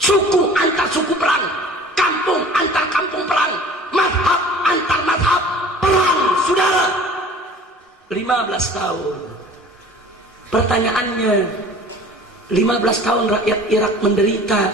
Suku antar suku perang, kampung antar kampung perang, mazhab antar mazhab perang saudara. 15 tahun. Pertanyaannya, 15 tahun rakyat Irak menderita,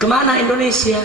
kemana Indonesia?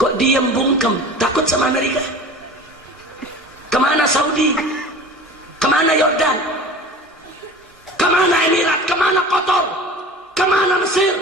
Kok diem bungkem, takut sama Amerika? Kemana Saudi? Kemana Yordan? Kemana Emirat? Kemana Qatar? Kemana Mesir?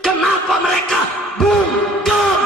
Kenapa mereka bungkem?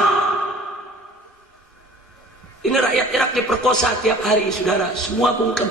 Ini rakyat Irak diperkosa tiap hari saudara, semua bungkem.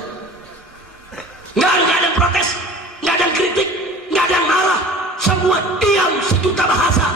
Nggak ada yang protes, nggak ada yang kritik, nggak ada yang marah, semua diam sejuta bahasa.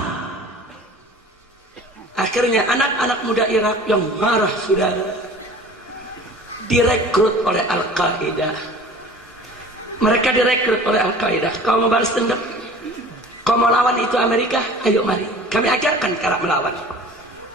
Akhirnya anak-anak muda Irak yang marah saudara direkrut oleh Al-Qaeda. Mereka direkrut oleh Al-Qaeda. Kau mau balas dendam? Kau mau lawan itu Amerika? Ayo mari, kami ajarkan cara melawan,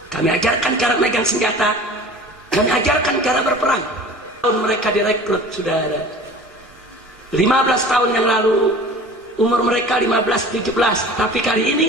kami ajarkan cara megang senjata, kami ajarkan cara berperang. Mereka direkrut saudara. 15 tahun yang lalu umur mereka 15-17, tapi kali ini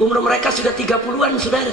umur mereka sudah 30-an saudara.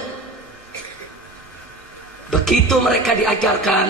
Begitu mereka diajarkan,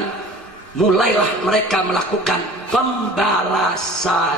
mulailah mereka melakukan pembalasan.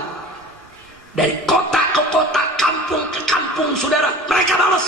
Dari kota ke kota, kampung ke kampung, saudara, mereka balas.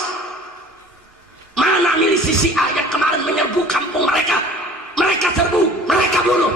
Mana milisi Syiah yang kemarin menyerbu kampung mereka? Mereka serbu, mereka bunuh.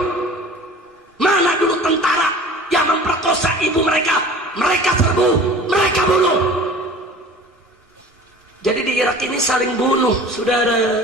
Mana dulu tentara yang memperkosa ibu mereka? Mereka serbu, mereka bunuh. Jadi di Irak ini saling bunuh, saudara.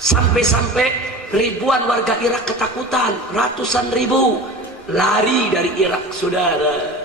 Sampai-sampai ribuan warga Irak ketakutan, ratusan ribu lari dari Irak, saudara.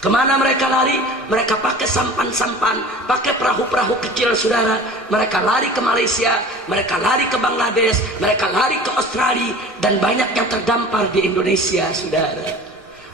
Kemana mereka lari? Mereka pakai sampan-sampan, pakai perahu-perahu kecil, saudara. Mereka lari ke Malaysia, mereka lari ke Bangladesh, mereka lari ke Australia, dan banyak yang terdampar di Indonesia, saudara.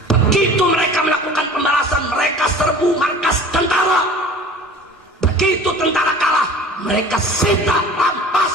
Begitu mereka melakukan pembalasan, mereka serbu markas tentara. Begitu tentara kalah, mereka sita, rampas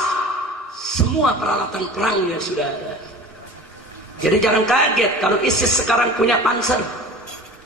semua peralatan perangnya, saudara. Jadi jangan kaget kalau ISIS sekarang punya panser,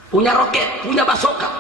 punya roket, punya basoka,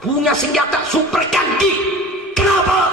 punya senjata super canggih. Kenapa?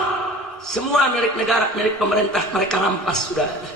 Semua milik negara, milik pemerintah, mereka rampas, saudara.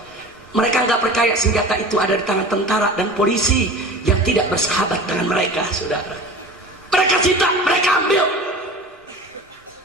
Mereka nggak percaya senjata itu ada di tangan tentara dan polisi yang tidak bersahabat dengan mereka, saudara. Mereka sita, mereka ambil.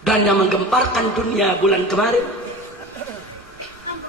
Dan yang menggemparkan dunia bulan kemarin,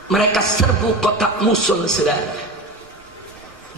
mereka serbu kota Mosul, saudara.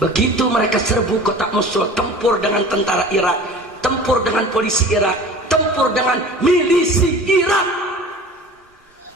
Begitu mereka serbu kota Mosul, tempur dengan tentara Irak, tempur dengan polisi Irak, tempur dengan milisi Irak,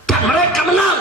dan mereka menang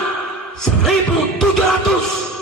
1.700.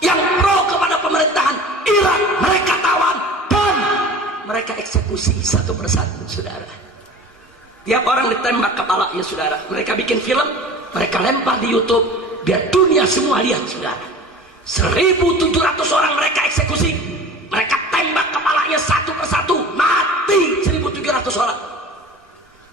Yang pro kepada pemerintahan Irak mereka tawan dan mereka eksekusi satu persatu, saudara. Tiap orang ditembak kepalanya, saudara. Mereka bikin film, mereka lempar di YouTube, biar dunia semua lihat, saudara. 1.700 orang mereka eksekusi. Mereka tembak kepalanya satu persatu, mati 1.700 orang.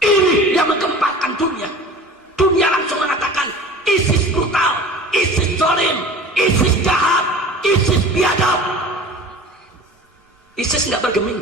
Ini yang menggemparkan dunia. Dunia langsung mengatakan ISIS brutal, ISIS zalim, ISIS jahat, ISIS biadab. ISIS nggak bergeming.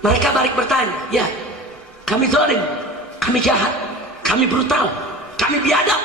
Mereka balik bertanya, ya, kami zalim, kami jahat, kami brutal, kami biadab.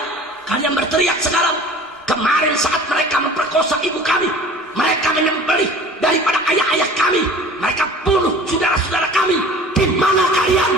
Kalian berteriak sekarang. Kemarin saat mereka memperkosa ibu kami, mereka menyembelih daripada ayah-ayah kami, mereka bunuh saudara-saudara kami. Di mana kalian?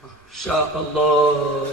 Masya Allah,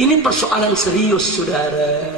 ini persoalan serius, saudara.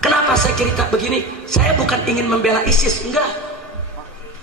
Kenapa saya cerita begini? Saya bukan ingin membela ISIS, enggak.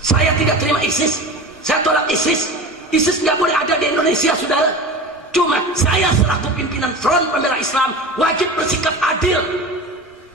Saya tidak terima ISIS, saya tolak ISIS. ISIS nggak boleh ada di Indonesia, saudara. Cuma saya selaku pimpinan Front Pembela Islam wajib bersikap adil,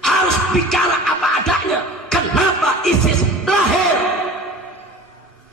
harus bicara apa adanya. Kenapa ISIS lahir?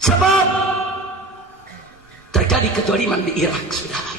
Sebab terjadi kezaliman di Irak, saudara.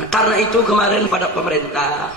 Nah, karena itu kemarin pada pemerintah,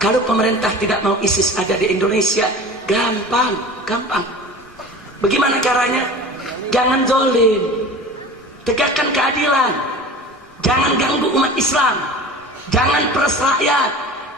kalau pemerintah tidak mau ISIS ada di Indonesia, gampang. Bagaimana caranya? Jangan zalim, tegakkan keadilan. Jangan ganggu umat Islam, jangan peres rakyat,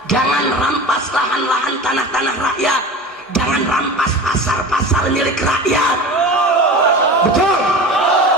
jangan rampas lahan-lahan tanah-tanah rakyat, jangan rampas pasar-pasar milik rakyat. Betul?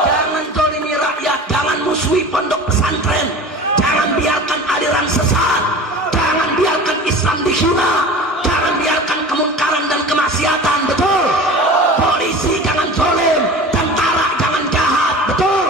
Jangan zalimi rakyat, jangan musuhi pondok pesantren, jangan biarkan aliran sesat, jangan biarkan Islam dihina, jangan biarkan kemungkaran dan kemaksiatan. Betul? Polisi jangan zalim, tentara jangan jahat. Betul?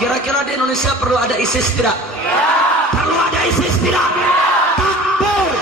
Kira-kira di Indonesia perlu ada ISIS tidak? Ya. Perlu ada ISIS tidak? Ya. Takbir.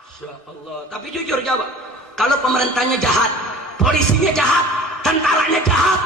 Masya Allah. Tapi jujur jawab, kalau pemerintahnya jahat, polisinya jahat, tentaranya jahat,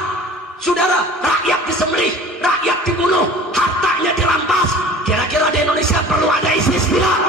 saudara, rakyat disembelih, rakyat dibunuh, hartanya dirampas, kira-kira di Indonesia perlu ada ISIS tidak?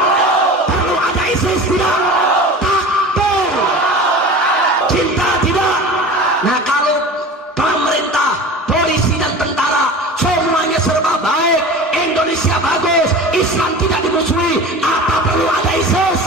Perlu ada ISIS tidak? Takbir. Cinta tidak? Nah, kalau pemerintah, polisi dan tentara semuanya serba baik, Indonesia bagus, Islam tidak dimusuhi, apa perlu ada ISIS?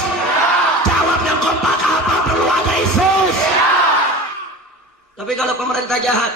Jawab yang kompak, apa perlu ada ISIS? Tapi kalau pemerintah jahat,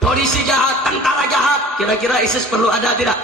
polisi jahat, tentara jahat, kira-kira ISIS perlu ada tidak?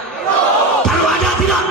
Perlu ada tidak?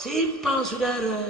Simpel, saudara.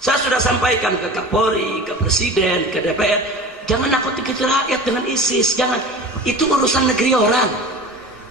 Saya sudah sampaikan ke Kapolri, ke Presiden, ke DPR, jangan nakut-nakuti rakyat dengan ISIS, jangan. Itu urusan negeri orang.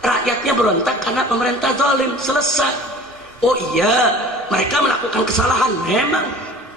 Rakyatnya berontak karena pemerintah zalim, selesai. Oh iya, mereka melakukan kesalahan, memang.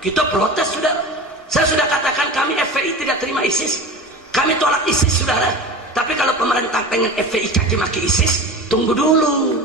Kita protes, saudara. Saya sudah katakan kami FPI tidak terima ISIS. Kami tolak ISIS, saudara. Tapi kalau pemerintah pengen FPI caci maki ISIS, tunggu dulu.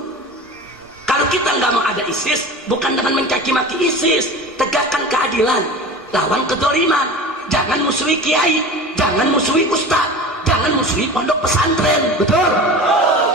Kalau kita nggak mau ada ISIS, bukan dengan mencaci maki ISIS, tegakkan keadilan, lawan kezaliman. Jangan musuhi kiai, jangan musuhi ustaz, jangan musuhi pondok pesantren. Betul?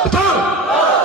Betul?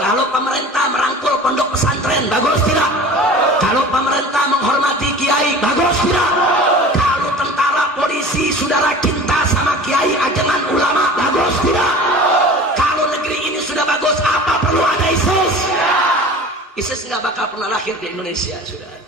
Kalau pemerintah merangkul pondok pesantren, bagus tidak? Kalau pemerintah menghormati kiai, bagus tidak? Kalau tentara polisi saudara cinta sama kiai ajangan ulama, bagus tidak? Kalau negeri ini sudah bagus, apa perlu ada ISIS? ISIS nggak bakal pernah lahir di Indonesia, saudara.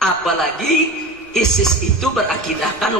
Apalagi ISIS itu berakidahkan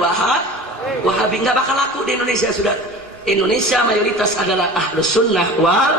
Wahabi, nggak bakal laku di Indonesia, saudara. Indonesia mayoritas adalah ahlus sunnah wal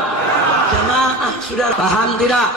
jamaah, saudara. Paham tidak?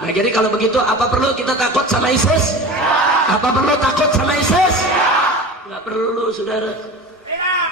Nah, jadi kalau begitu, apa perlu kita takut sama ISIS? Apa perlu takut sama ISIS? Nggak perlu, saudara.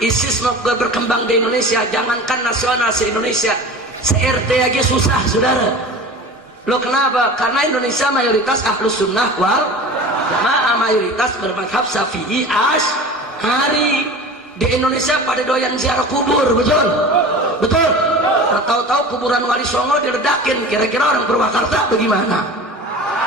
ISIS mau berkembang di Indonesia, jangankan nasional se-Indonesia, se-RT aja susah, saudara. Loh kenapa? Karena Indonesia mayoritas ahlus sunnah wal jamaah, mayoritas bermadhab Syafi'i Asy'ari. Di Indonesia pada doyan ziarah kubur, betul? Betul? Nah, tahu-tahu kuburan Wali Songo diledakin, kira-kira orang Purwakarta bagaimana?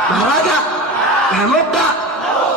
Marah gak? Ngamuk gak?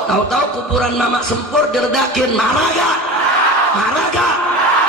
Tahu-tahu kuburan Mama Sempur diledakin, marah gak? Marah gak?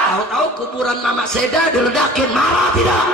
Tahu-tahu kuburan Mama Seda diledakin, marah tidak?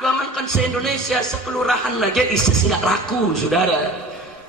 Jangankan se-Indonesia, sekelurahan aja ISIS nggak laku, saudara.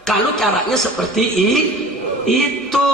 Kalau caranya seperti itu.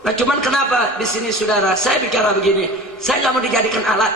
Nah, cuman kenapa di sini, saudara, saya bicara begini, saya nggak mau dijadikan alat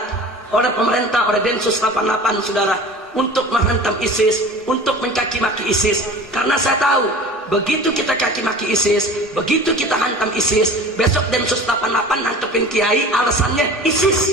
oleh pemerintah, oleh Densus 88, saudara, untuk menghantam ISIS, untuk mencaci maki ISIS. Karena saya tahu, begitu kita caci maki ISIS, begitu kita hantam ISIS, besok Densus 88 nangkepin kiai, alasannya ISIS.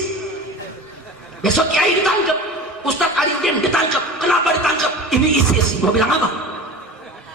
Besok kiai ditangkap, Ustadz Aliuddin ditangkap. Kenapa ditangkap? Ini ISIS. Mau bilang apa?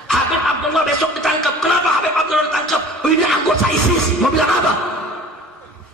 Habib Abdullah besok ditangkap. Kenapa Habib Abdullah ditangkap? Oh, ini anggota ISIS. Mau bilang apa?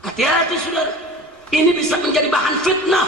Hati-hati, saudara. Ini bisa menjadi bahan fitnah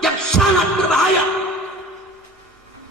yang sangat berbahaya.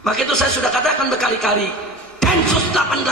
Maka itu saya sudah katakan berkali-kali, Densus 88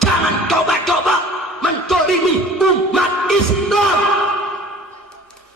jangan coba-coba menzalimi umat Islam.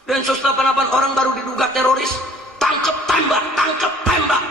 Densus 88 orang baru diduga teroris, tangkap tembak, tangkap tembak.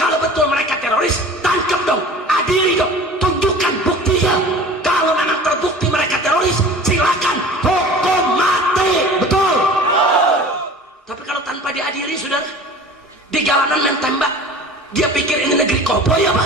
Kalau betul mereka teroris, tangkap dong, adili dong, tunjukkan buktinya. Kalau memang terbukti mereka teroris, silakan hukum mati, betul? Tapi kalau tanpa diadili, saudara, di jalanan main tembak, dia pikir ini negeri koboi apa?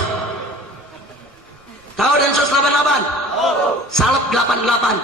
Tahu Densus 88? Salep 88,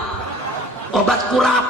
obat kurap.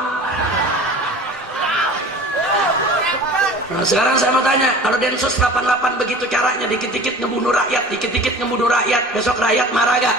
Nah, sekarang saya mau tanya, kalau Densus 88 begitu caranya, dikit-dikit ngebunuh rakyat, dikit-dikit ngebunuh rakyat, besok rakyat marah gak?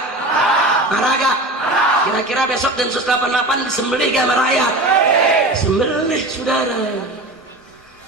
Marah gak? Kira-kira besok Densus 88 disembelih gak sama rakyat? Sembelih, saudara.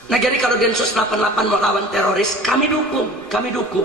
Nah, jadi kalau Densus 88 mau lawan teroris, kami dukung, kami dukung.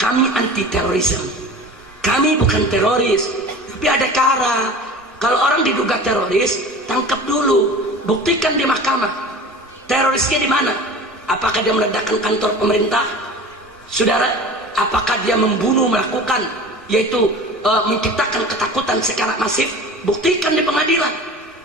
Kami anti terorisme. Kami bukan teroris, tapi ada cara. Kalau orang diduga teroris, tangkap dulu, buktikan di mahkamah. Terorisnya di mana? Apakah dia meledakkan kantor pemerintah? Saudara, apakah dia membunuh, melakukan, yaitu menciptakan ketakutan secara masif? Buktikan di pengadilan.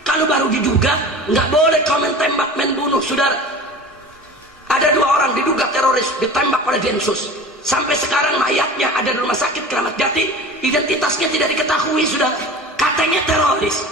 Kalau baru diduga, nggak boleh kau main tembak, main bunuh, saudara. Ada 2 orang diduga teroris, ditembak oleh Densus. Sampai sekarang mayatnya ada di rumah sakit Kramat Jati, identitasnya tidak diketahui, saudara. Katanya teroris,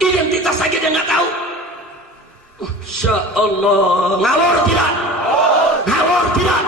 identitas saja dia nggak tahu. Insya Allah, ngawur tidak? Ngawur tidak?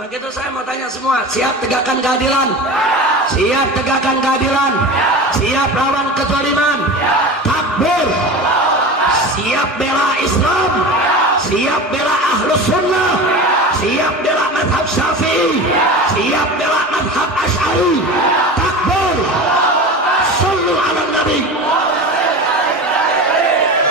Begitu saya mau tanya semua, siap tegakkan keadilan? Siap tegakkan keadilan? Siap lawan kezaliman? Takbir! Siap bela Islam? Siap bela Ahlus Sunnah? Siap bela madhab Syafi'i? Siap bela madhab Asy'ari? Takbir! Sallu ala Nabi.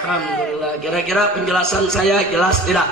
Alhamdulillah. Kira-kira penjelasan saya jelas tidak?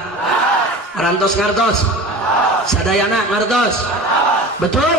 Rantos ngartos? Sadayana ngartos? Betul?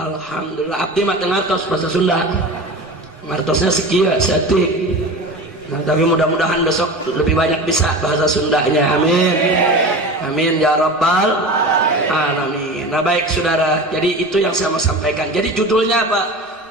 Alhamdulillah. Abdi mah ngartos bahasa Sunda. Ngartosnya sekieu setik. Nah, tapi mudah-mudahan besok lebih banyak bisa bahasa Sundanya. Amin. Amin ya rabbal alamin. Nah, baik saudara. Jadi itu yang saya mau sampaikan. Jadi judulnya apa?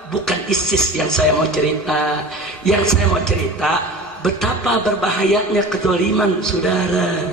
Bukan ISIS yang saya mau cerita. Yang saya mau cerita betapa berbahayanya kezaliman saudara.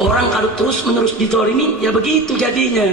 Orang kalau terus-menerus dizalimi ya begitu jadinya.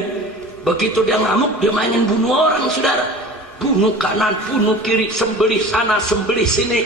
Begitu dia ngamuk, dia mainin bunuh orang saudara. Bunuh kanan, bunuh kiri, sembelih sana, sembelih sini.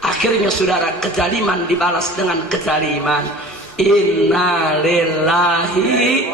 Akhirnya saudara, kezaliman dibalas dengan kezaliman. Inna lillahi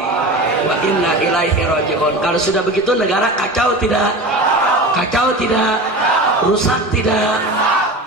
wa inna ilaihi raji'un. Kalau sudah begitu negara kacau tidak? Kacau tidak? Rusak tidak?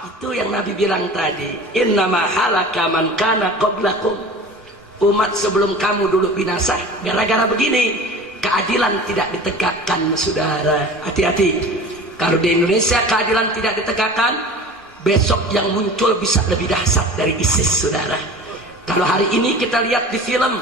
Itu yang Nabi bilang tadi. Innama halaka man kana qablakum. Umat sebelum kamu dulu binasa. Gara-gara begini. Keadilan tidak ditegakkan saudara. Hati-hati. Kalau di Indonesia keadilan tidak ditegakkan, besok yang muncul bisa lebih dahsyat dari ISIS saudara. Kalau hari ini kita lihat di film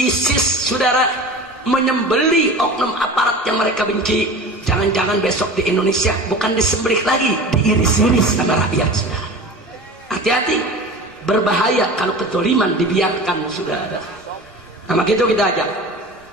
ISIS saudara menyembelih oknum aparat yang mereka benci, jangan-jangan besok di Indonesia bukan disembelih lagi, diiris-iris sama rakyat saudara. Hati-hati. Berbahaya kalau kezaliman dibiarkan saudara. Nah, maka itu kita ajak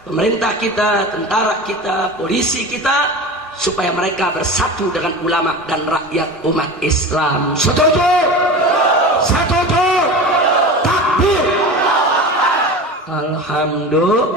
pemerintah kita, tentara kita, polisi kita, supaya mereka bersatu dengan ulama dan rakyat umat Islam. Setuju? Setuju? Takbir! Alhamdulillah.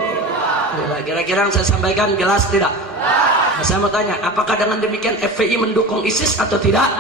Kira-kira yang saya sampaikan jelas tidak? Nah, saya mau tanya, apakah dengan demikian FPI mendukung ISIS atau tidak?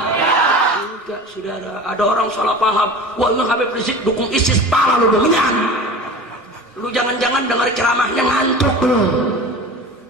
Tidak, saudara. Ada orang salah paham. Wah, ini Habib Rizik dukung ISIS, pala lu dominan. Lu jangan-jangan dengar ceramahnya ngantuk lu.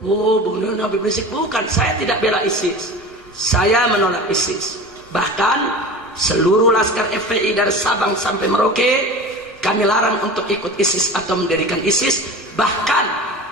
Oh, benar Habib Rizik. Bukan, saya tidak bela ISIS. Saya menolak ISIS. Bahkan seluruh laskar FPI dari Sabang sampai Merauke kami larang untuk ikut ISIS atau mendirikan ISIS. Bahkan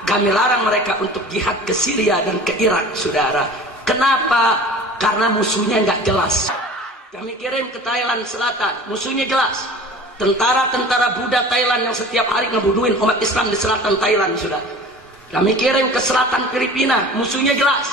kami larang mereka untuk jihad ke Syria dan ke Irak, saudara. Kenapa? Karena musuhnya nggak jelas. Kami kirim ke Thailand Selatan, musuhnya jelas. Tentara-tentara Buddha Thailand yang setiap hari ngebunuhin umat Islam di selatan Thailand sudah. Kami kirim ke selatan Filipina, musuhnya jelas.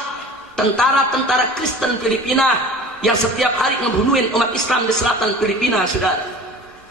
Tentara-tentara Kristen Filipina yang setiap hari ngebunuhin umat Islam di selatan Filipina, saudara.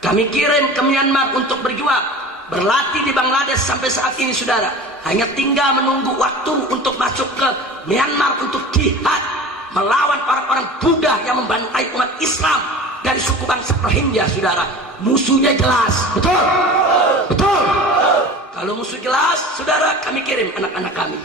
Kami kirim ke Myanmar untuk berjuang, berlatih di Bangladesh sampai saat ini, saudara. Hanya tinggal menunggu waktu untuk masuk ke Myanmar untuk jihad melawan orang-orang Buddha yang membantai umat Islam dari suku bangsa Rohingya, saudara. Musuhnya jelas, betul? Betul? Kalau musuh jelas, saudara, kami kirim anak-anak kami.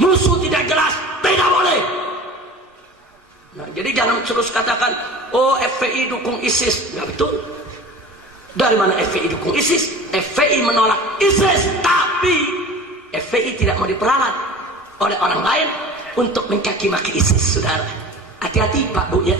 Musuh tidak jelas, tidak boleh. Nah, jadi jangan terus katakan, oh FPI dukung ISIS. Nggak betul. Dari mana FPI dukung ISIS? FPI menolak ISIS, tapi FPI tidak mau diperalat oleh orang lain untuk mencaci maki ISIS, saudara. Hati-hati Pak Bu ya.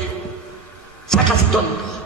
Saya kasih contoh.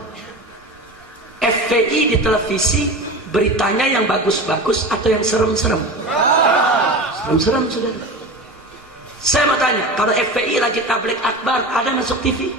FPI di televisi beritanya yang bagus-bagus atau yang serem-serem? Serem-serem, saudara. Saya mau tanya, kalau FPI lagi tabligh akbar, ada masuk TV?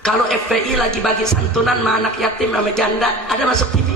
Kalau FPI lagi bagi santunan sama anak yatim sama janda, ada masuk TV?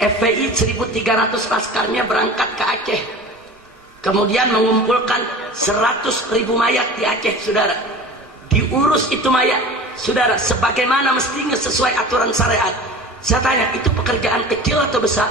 FPI 1.300 laskarnya berangkat ke Aceh, kemudian mengumpulkan 100.000 mayat di Aceh, saudara. Diurus itu mayat, saudara, sebagaimana mestinya sesuai aturan syariat. Saya tanya, itu pekerjaan kecil atau besar?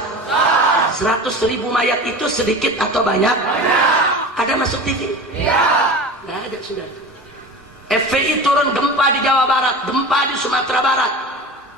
100.000 mayat itu sedikit atau banyak? Ada masuk TV? Nggak ada, saudara. FPI turun gempa di Jawa Barat, gempa di Sumatera Barat,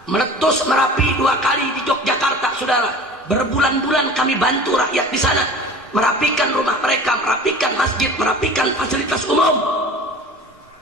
meletus Merapi 2 kali di Yogyakarta, saudara. Berbulan-bulan kami bantu rakyat di sana, merapikan rumah mereka, merapikan masjid, merapikan fasilitas umum.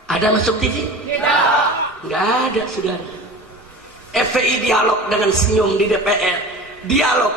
Ada masuk TV? Tidak. Nggak ada, saudara. FPI dialog dengan senyum di DPR, dialog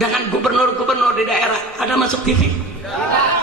dengan gubernur-gubernur di daerah. Ada masuk TV? Tidak.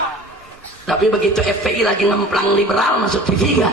Tapi begitu FPI lagi ngemplang liberal, masuk TV gak?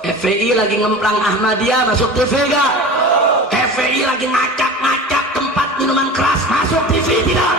FPI lagi ngemplang Ahmadiyah, masuk TV gak? FPI lagi ngacak-ngacak tempat minuman keras, masuk TV tidak?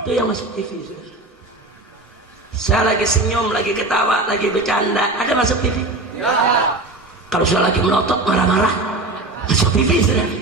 Itu yang masuk TV, saudara. Saya lagi senyum, lagi ketawa, lagi bercanda, ada masuk TV? Kalau saya lagi melotot, marah-marah, masuk TV, saudara.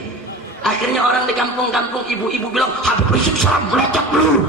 Akhirnya orang di kampung-kampung, ibu-ibu bilang, Habib Rizik salah melotot dulu.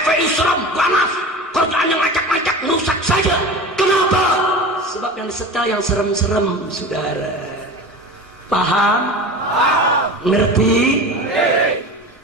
FPI serem, panas, kerjaannya ngacak-ngacak, merusak saja. Kenapa? Sebab yang disetel yang serem-serem, saudara. Paham? Ngerti?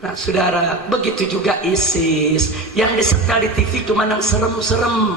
Nah saudara, begitu juga ISIS. Yang disetel di TV cuma yang serem-serem.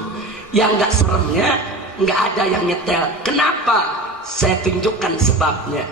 Yang gak seremnya nggak ada yang nyetel. Kenapa? Saya tunjukkan sebabnya.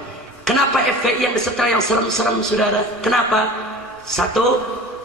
Kenapa FPI yang disetel yang serem-serem, saudara? Kenapa? Satu,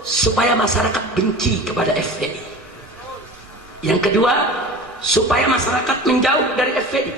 supaya masyarakat benci kepada FPI. Yang kedua, supaya masyarakat menjauh dari FPI.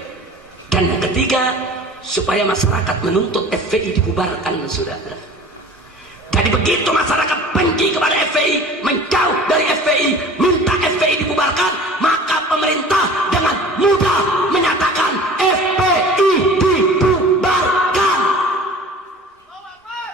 Dan yang ketiga, supaya masyarakat menuntut FPI dibubarkan, saudara. Jadi begitu masyarakat benci kepada FPI, menjauh dari FPI, minta FPI dibubarkan, maka pemerintah dengan mudah menyatakan FPI dibubarkan.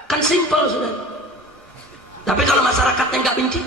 Kan simpel, saudara. Tapi kalau masyarakatnya nggak benci,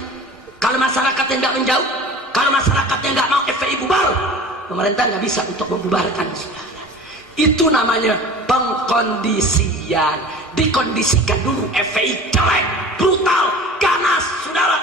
kalau masyarakatnya nggak menjauh, kalau masyarakatnya nggak mau FPI bubar, pemerintah nggak bisa untuk membubarkan, saudara. Itu namanya pengkondisian. Dikondisikan dulu FPI jelek, brutal, ganas, saudara,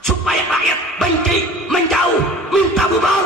supaya rakyat benci, menjauh, minta bubar,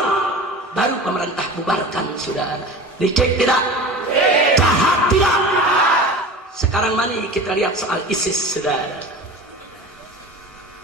baru pemerintah bubarkan, saudara. Dicek tidak? Jahat tidak? Sekarang mari kita lihat soal ISIS, saudara.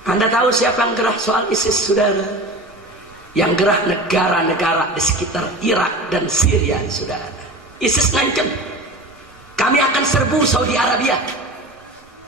Anda tahu siapa yang gerah soal ISIS, saudara? Yang gerah negara-negara di sekitar Irak dan Syria, saudara. ISIS ngancam, kami akan serbu Saudi Arabia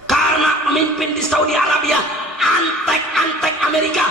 karena pemimpin di Saudi Arabia antek-antek Amerika.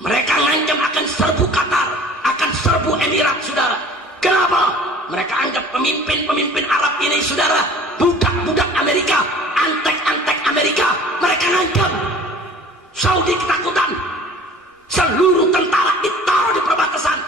Mereka ngancam akan serbu Qatar, akan serbu Emirat, saudara. Kenapa? Mereka anggap pemimpin-pemimpin Arab ini, saudara, budak-budak Amerika, antek-antek Amerika. Mereka ngancam Saudi ketakutan, seluruh tentara ditaruh di perbatasan,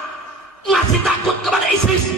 masih takut kepada ISIS.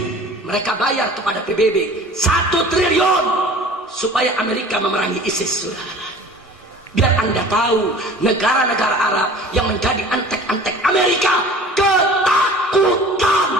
Mereka bayar kepada PBB 1 triliun supaya Amerika memerangi ISIS, saudara. Biar Anda tahu, negara-negara Arab yang menjadi antek-antek Amerika ketakutan.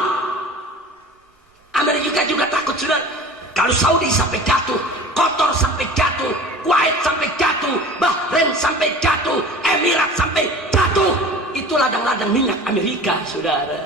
Amerika juga takut, saudara. Kalau Saudi sampai jatuh, Qatar sampai jatuh, Kuwait sampai jatuh, Bahrain sampai jatuh, Emirat sampai jatuh, itu ladang-ladang minyak Amerika, saudara.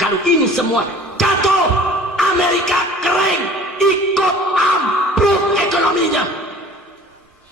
Kalau ini semua jatuh, Amerika kering, ikut ambruk ekonominya.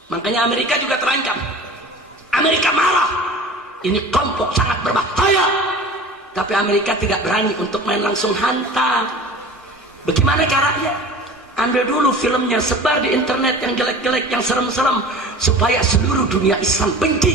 Makanya Amerika juga terancam. Amerika marah. Ini kelompok sangat berbahaya. Tapi Amerika tidak berani untuk main langsung hantam. Bagaimana caranya? Ambil dulu filmnya, sebar di internet yang jelek-jelek, yang serem-serem, supaya seluruh dunia Islam benci,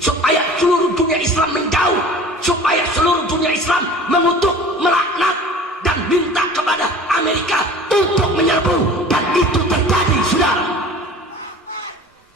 supaya seluruh dunia Islam menjauh, supaya seluruh dunia Islam mengutuk, melaknat, dan minta kepada Amerika untuk menyerbu. Dan itu terjadi, saudara.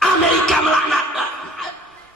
Amerika melaknat,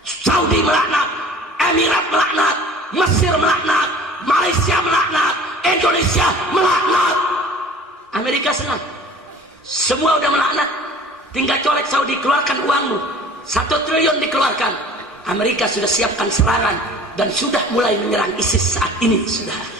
Saudi melaknat, Emirat melaknat, Mesir melaknat, Malaysia melaknat, Indonesia melaknat. Amerika senang, semua udah melaknat, tinggal colek Saudi, keluarkan uangmu, 1 triliun dikeluarkan. Amerika sudah siapkan serangan dan sudah mulai menyerang ISIS saat ini, saudara.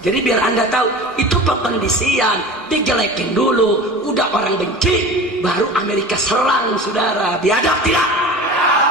Jadi biar Anda tahu, itu pengkondisian, dijelekin dulu, udah orang benci, baru Amerika serang, saudara. Biadab tidak?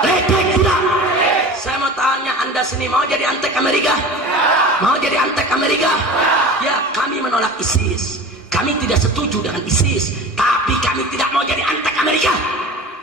Ledek tidak? Saya mau tanya Anda sini, mau jadi antek Amerika? Mau jadi antek Amerika? Ya, kami menolak ISIS. Kami tidak setuju dengan ISIS, tapi kami tidak mau jadi antek Amerika.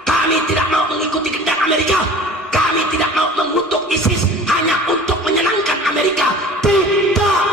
Kami tidak mau mengikuti kehendak Amerika. Kami tidak mau mengutuk ISIS hanya untuk menyenangkan Amerika. Tidak.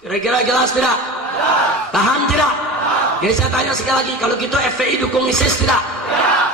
Kira-kira jelas tidak? Paham tidak? Jadi saya tanya sekali lagi, kalau gitu FPI dukung ISIS tidak?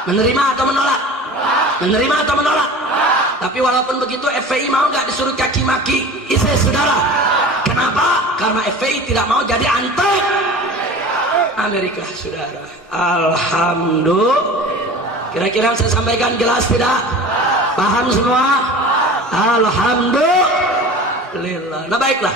Menerima atau menolak? Menerima atau menolak? Tapi walaupun begitu, FPI mau nggak disuruh caci maki ISIS, saudara? Kenapa? Karena FPI tidak mau jadi antek Amerika, saudara. Alhamdulillah. Kira-kira saya sampaikan jelas tidak? Paham semua? Alhamdulillah. Nah baiklah,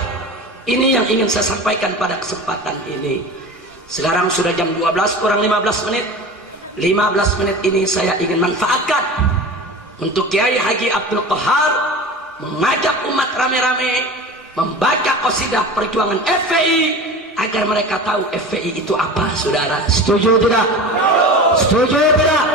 ini yang ingin saya sampaikan pada kesempatan ini. Sekarang sudah jam 12 kurang 15 menit. 15 menit ini saya ingin manfaatkan untuk Kiai Haji Abdul Qahar mengajak umat rame-rame membaca qasidah perjuangan FPI agar mereka tahu FPI itu apa, saudara. Setuju tidak? Setuju tidak?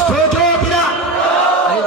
Setuju tidak?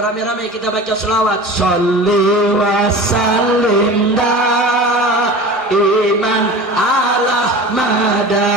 rame-rame kita baca selawat. Sholli wa sallim daiman ala mada.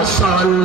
Sholli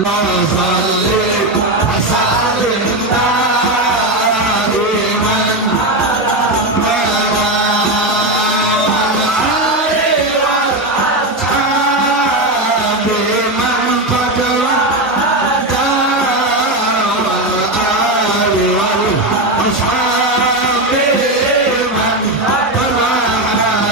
wa sallim daiman ala mada.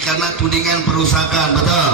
Karena tudingan perusakan, betul.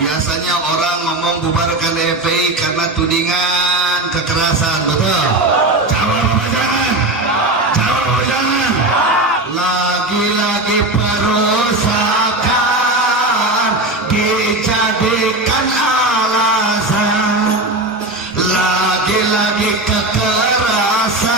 Biasanya orang ngomong bubarkan FPI karena tudingan kekerasan, betul. Jawab apa jangan? Jawab apa jangan? Lagi-lagi perusakan dijadikan alasan, lagi-lagi kekerasan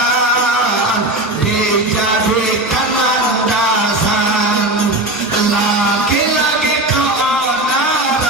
dijadikan landasan. Lagi-lagi keonaran,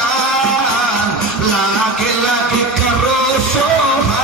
lagi-lagi kerusuhan,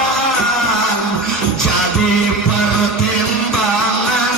jadi pertimbangan.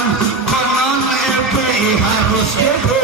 Konon FPI harus itu.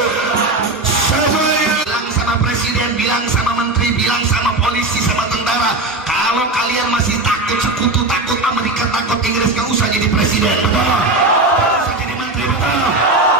Semuanya bilang sama presiden, bilang sama menteri, bilang sama polisi, sama tentara, kalau kalian masih takut sekutu, takut Amerika, takut Inggris, gak usah jadi presiden, betul? Gak usah jadi menteri, betul?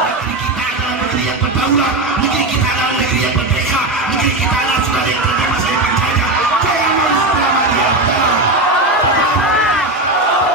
Negeri kita adalah negeri yang berdaulat, negeri kita adalah negeri yang merdeka, negeri kita adalah saudara yang terbebas dari penjajah. Jangan selama dia, betul?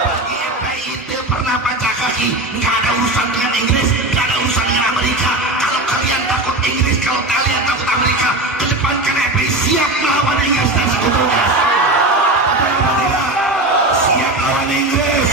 Bagi FPI itu pernah baca kaki, nggak ada urusan dengan Inggris, nggak ada urusan dengan Amerika. Kalau kalian takut Inggris, kalau kalian takut Amerika, ke depan kan FPI siap melawan Inggris dan sekutunya. Betul apa tidak? Siap lawan Inggris,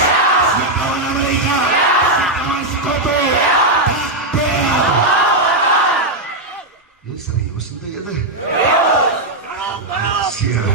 siap lawan Amerika, siap lawan sekutu. Takbir. Ini serius itu ya teh? Siap.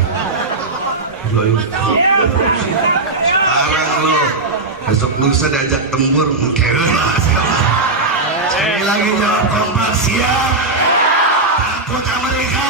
Sekarang lo besok lusa diajak tempur, mungkin sekali lagi jawab kompak, siap. Takut Amerika,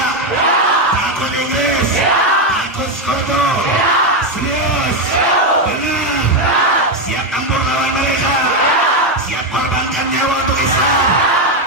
takut Inggris, takut sekutu. Serius, benar. Siap tempur lawan mereka, siap korbankan nyawa untuk Islam.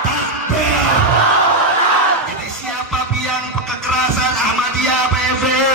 Takbir. Jadi siapa biang kekerasan? Ahmadiyah apa FPI?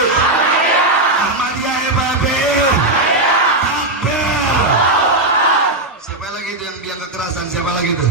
Ahmadiyah apa FPI? Takbir. Siapa lagi itu yang biang kekerasan? Siapa lagi itu?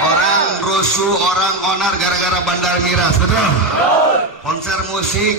Orang rusuh, orang onar gara-gara bandar miras, betul? Konser musik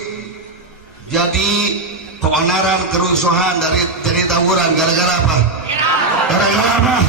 jadi keonaran, kerusuhan, dari jadi tawuran, gara-gara apa? Gara-gara apa?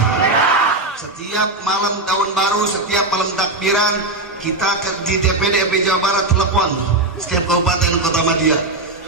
Setiap malam tahun baru, setiap malam takbiran, kita di DPD FPI Jawa Barat telepon setiap kabupaten kota Madia.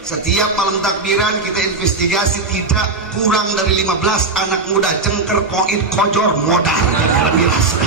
Setiap malam takbiran kita investigasi, tidak kurang dari 15 anak muda cengker, koid, kojor, modal gara-gara miras.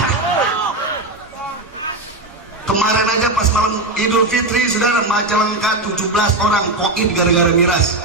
Kemarin aja pas malam Idul Fitri, saudara, Majalengka 17 orang koid gara-gara miras.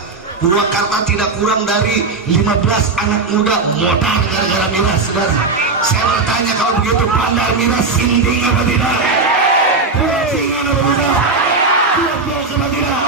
Purwakarta tidak kurang dari 15 anak muda modal gara-gara miras, saudara. Saya bertanya, kalau begitu pandai miras sinding apa tidak? Kucingan apa bukan? Goblok apa tidak?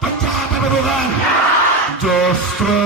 Penjahat apa bukan? Justru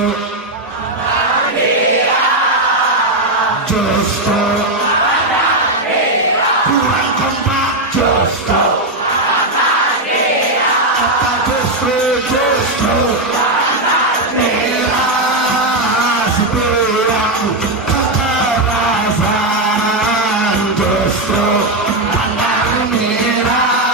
kurang kompak, justru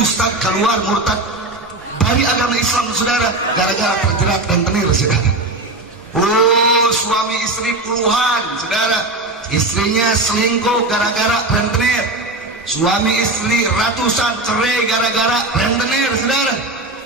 Ustadz keluar murtad dari agama Islam, saudara, gara-gara terjerat rentenir, saudara. Oh, suami istri puluhan, saudara, istrinya selingkuh gara-gara rentenir. Suami istri ratusan cerai gara-gara rentenir, saudara.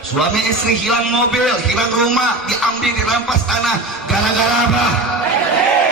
Suami istri hilang mobil, hilang rumah, diambil, dirampas tanah, gara-gara apa?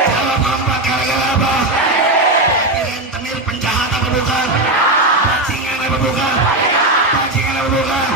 Jawab apa, gara-gara apa? Rentenir penjahat apa bukan? Bajingan apa bukan? Bajingan apa bukan?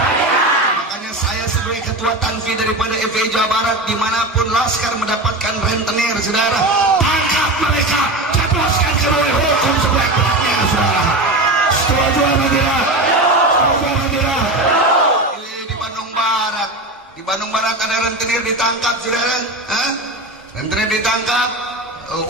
Makanya saya sebagai ketua Tanfi daripada FPI Jawa Barat, dimanapun laskar mendapatkan rentenir, saudara, tangkap mereka, jebloskan ke bawah hukum seberat-beratnya, saudara. Setuju apa tidak? Setuju apa tidak? Di Bandung Barat, di Bandung Barat ada rentenir ditangkap, saudara. Rentenir ditangkap,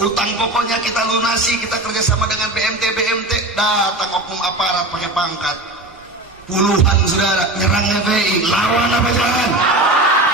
utang pokoknya kita lunasi, kita kerjasama dengan BMT, datang oknum aparat pakai pangkat puluhan, saudara, nyerang FPI. Lawan apa jangan?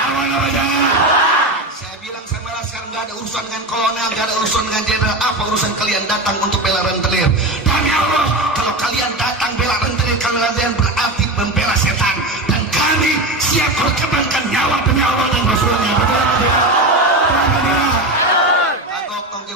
Lawan apa jangan? Saya bilang sama laskar, nggak ada urusan dengan kolonel, nggak ada urusan dengan jenderal. Apa urusan kalian datang untuk bela rentenir? Demi Allah, kalau kalian datang bela rentenir, kalian berarti membela setan, dan kami siap berkorbankan nyawa demi Allah dan Rasulnya. Betul tidak?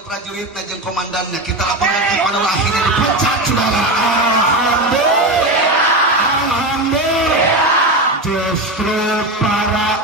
Prajurit dan komandannya kita laporkan kepada Allah, akhirnya dipecat, saudara. Alhamdulillah. Justru para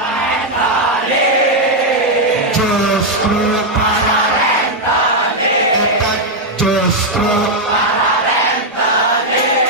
rentenir, justru para rentenir, justru para rentenir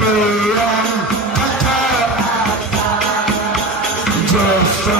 belum tetap, justru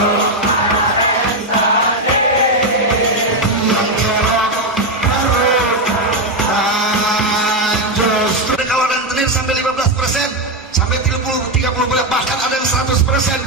sampai 15%, sampai 30 bulan, bahkan ada yang 100%.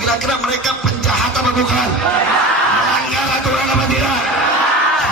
Kira-kira mereka penjahat apa bukan? Melanggar aturan apa tidak?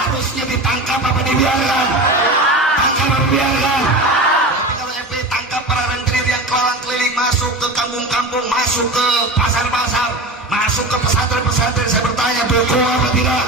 Harusnya ditangkap apa dibiarkan? Tangkap apa dibiarkan? Berarti kalau FPI tangkap para rentenir yang keliling masuk ke kampung-kampung, masuk ke pasar-pasar, masuk ke pesantren-pesantren, saya bertanya, dukung apa tidak?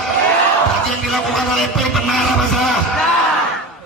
Berarti yang dilakukan oleh FPI benar apa salah?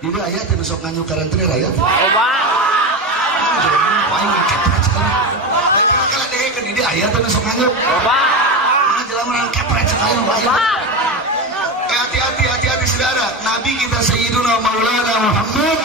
Ini ayat yang besok nganyuk ke rentenir, ayat. Ini ayat tapi sok nganyuk. Mana jalan merangkap recek ayo. Hati-hati saudara. Nabi kita Sayyiduna Maulana Muhammad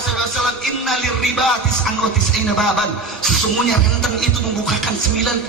SAW, inna lirriba tis'an wa tis'ina baban. Sesungguhnya renten itu membukakan 99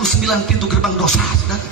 pintu gerbang dosa, saudara.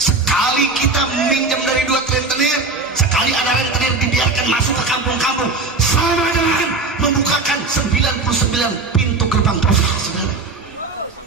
Sekali kita meminjam dari dua rentenir, sekali ada rentenir dibiarkan masuk ke kampung-kampung, sama dengan membukakan 99 pintu gerbang dosa, saudara.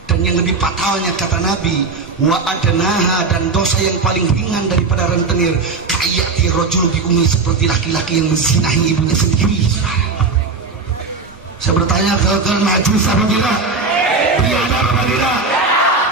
Dan yang lebih fatalnya, kata Nabi, wa adnaha, dan dosa yang paling ringan daripada rentenir, kayati rajul bi ummi, seperti laki-laki yang menzinahi ibunya sendiri, saudara. Saya bertanya ke najis apa tidak? Biadab apa tidak?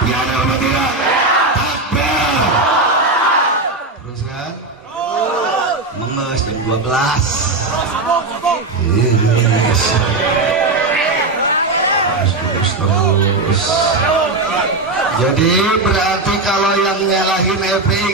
Biadab apa tidak? Takbir. Terus kan? Menges jam 12. Terus. Jadi berarti kalau yang nyalahin FPI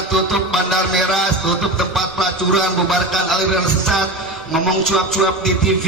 kira-kira tutup bandar Miras, tutup tempat pelacuran, bubarkan aliran sesat, ngomong cuap-cuap di TV,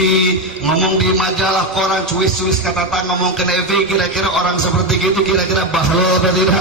ngomong di majalah koran, cuis-cuis kata ngomong ke TV, kira-kira orang seperti itu kira-kira bahlul apa tidak?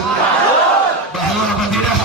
Bahlul apa tidak?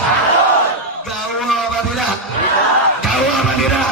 Gaul apa tidak? Gaul apa tidak?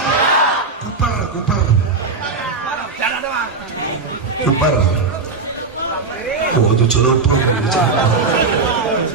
Kuper. Oh, itu celupung.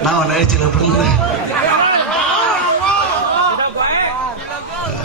Naon aya celupung teh?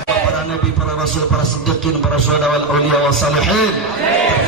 Para nabi, para rasul, para siddiqin, para syuhada wal auliya wal salihin,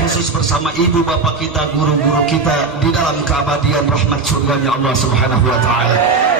terkhusus bersama ibu bapak kita, guru-guru kita di dalam keabadian rahmat surganya Allah Subhanahu wa taala.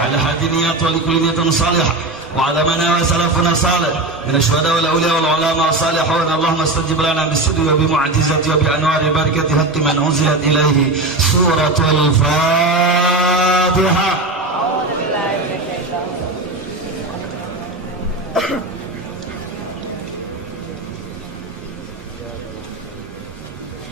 Ala hadiniyat wa likulli niyatin salihah وعلى من وسلفنا صالح من الشهداء والأولياء والعلماء الصالحون اللهم استجب لنا بالسر وبمعجزة وبأنوار بركة حق من أنزلت إليه سورة الفاتحة.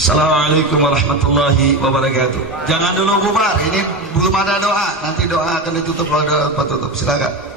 Assalamualaikum warahmatullahi wabarakatuh. Jangan dulu bubar, ini belum ada doa. Nanti doa akan ditutup kalau doa tutup. Silakan.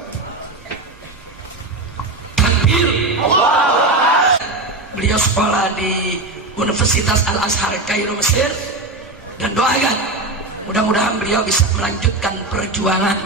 Beliau sekolah di Universitas Al-Azhar Kairo Mesir, dan doakan mudah-mudahan beliau bisa melanjutkan perjuangan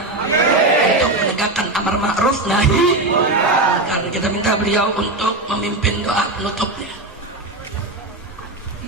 untuk menegakkan amar ma'ruf nahi munkar. Kita minta beliau untuk memimpin doa penutupnya.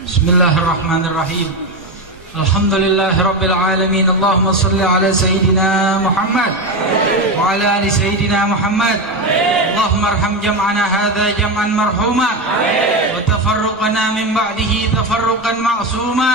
Bismillahirrahmanirrahim. Alhamdulillahirabbil alamin. Allahumma shalli ala sayyidina Muhammad wa ala ali sayyidina Muhammad. Allahumma arham jam'ana hadza jam'an marhuma wa tafarruqana min ba'dihi tafarruqan ma'suma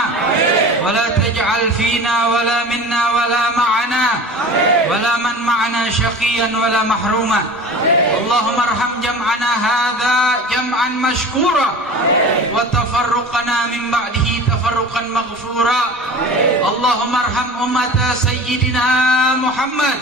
wa la taj'al fina wa la minna wa la ma'ana wa la man ma'ana shaqiyan wa la mahruma. Allahumma arham jam'ana hadza jam'an mashkura wa tafarruqana min ba'dihi tafarruqan maghfura. Allahumma arham ummata sayyidina Muhammad.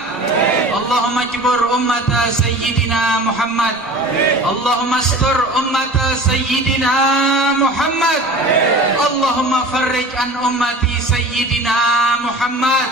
Allahumma jbur ummata sayyidina Muhammad. Allahumma astur ummata sayyidina Muhammad. Allahumma farrij an ummati sayyidina Muhammad.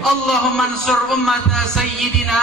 Allahumma ansur ummata sayyidina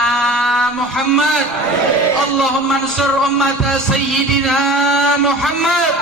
Muhammad. Allahumma ansur ummata sayyidina Muhammad.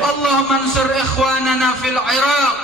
Allahumma ansur ikhwanana fil Iraq,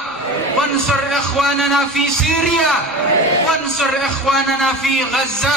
wansur ikhwanana fi Syria, wansur ikhwanana fi Gaza,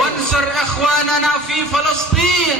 wansur ikhwanana fi Palestin,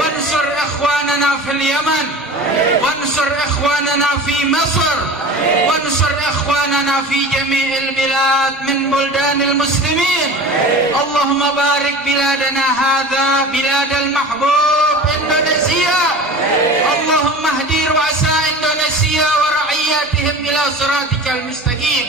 wansur ikhwanana fil Yaman, wansur ikhwanana fi Mesir, wansur ikhwanana fi jami'il bilad min buldanil muslimin. Allahumma barik biladana hadha biladal mahbub Indonesia. Allahumma hdi ru'asa Indonesia wa ra'iyatihim ila siratikal mustaqim.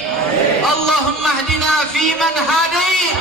Allahumma hdina fi man hadait.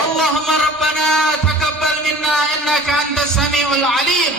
Allahumma rabbana taqabbal minna innaka antas samiul alim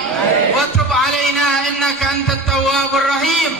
wa tub alaina innaka antat tawwabur rahim.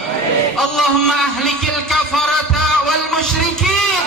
Allahumma ahlikil kafarata wal musyrikin.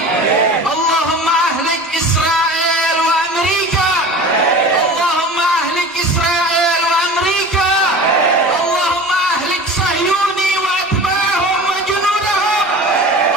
Allahumma ahlik Israel wa Amerika. Allahumma ahlik Israel wa Amerika. Allahumma ahlik Sahyuni wa atba'ahum wa junudahum.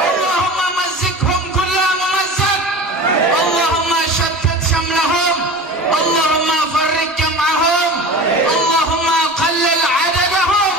Allahumma mazzikhum kulla mumazzaq. Allahumma shattat shamlahum. Allahumma farrik jam'ahum. Allahumma qallil adadahum.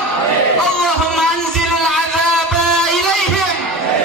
Allahumma anzil al-'adhaba ilayhim.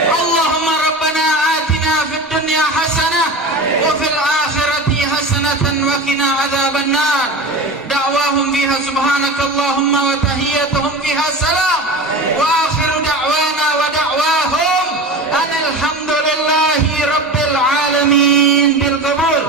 Allahumma rabbana atina fid dunya hasanah wa fil akhirati hasanatan wa qina adzaban nar. Da'wahum fiha subhanakallahumma wa tahiyyatuhum fiha salam wa akhiru da'wana wa da'wahum alhamdulillahi rabbil alamin bil qabul.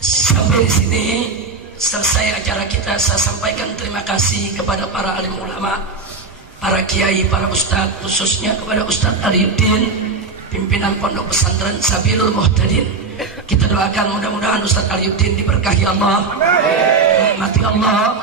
Sampai di sini selesai acara kita. Saya sampaikan terima kasih kepada para alim ulama, para kiai, para ustadz, khususnya kepada Ustadz Aliuddin, pimpinan Pondok Pesantren Sabilul Muhtadin. Kita doakan mudah-mudahan Ustadz Aliuddin diberkahi Allah, rahmati Allah,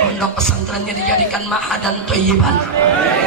pondok pesantrennya dijadikan ma'hadan thayyiban.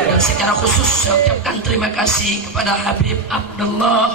Dan secara khusus saya ucapkan terima kasih kepada Habib Abdullah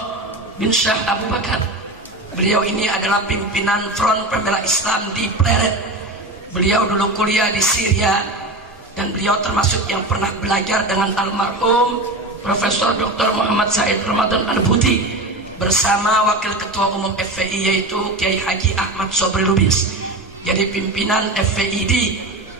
bin Syah Abu Bakar. Beliau ini adalah pimpinan Front Pembela Islam di Pleret. Beliau dulu kuliah di Syria, dan beliau termasuk yang pernah belajar dengan almarhum Profesor Dr. Muhammad Said Ramadan Al-Buti bersama Wakil Ketua Umum FPI yaitu Kiai Haji Ahmad Sobri Lubis. Jadi pimpinan FPI di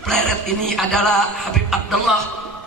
Pleret ini adalah Habib Abdullah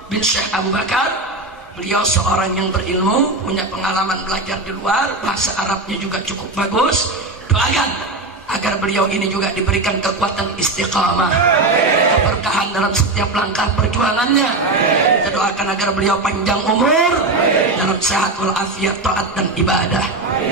bin Syekh Abu Bakar. Beliau seorang yang berilmu, punya pengalaman belajar di luar, bahasa Arabnya juga cukup bagus. Doakan agar beliau ini juga diberikan kekuatan istiqamah, keberkahan dalam setiap langkah perjuangannya. Kita doakan agar beliau panjang umur, dalam sehat walafiat, taat dan ibadah.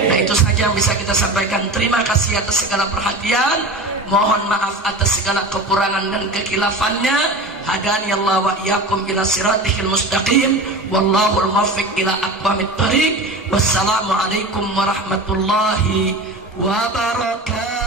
Nah, itu saja yang bisa kita sampaikan. Terima kasih atas segala perhatian. Mohon maaf atas segala kekurangan dan kekhilaafannya. Hadani Allah wa iyyakum ila siratihil mustaqim. Wallahul muwaffiq ila aqwamit thariq. Wassalamualaikum warahmatullahi wabarakatuh.